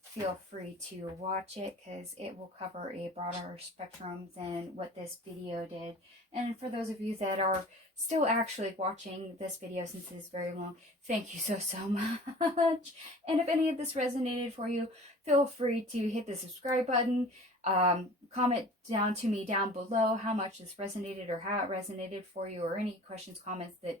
Feel free to watch it because it will cover a broader spectrum than what this video did. And for those of you that are still actually watching this video since it's very long, thank you so much. And if any of this resonated for you, feel free to hit the subscribe button. Comment down to me down below how much this resonated or how it resonated for you, or any questions, comments that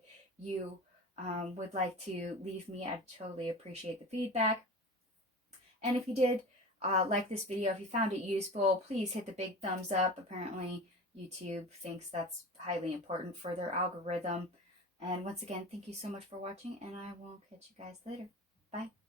you would like to leave me. I'd totally appreciate the feedback. And if you did like this video, if you found it useful, please hit the big thumbs up. Apparently, YouTube thinks that's highly important for their algorithm. And once again, thank you so much for watching, and I will catch you guys later. Bye.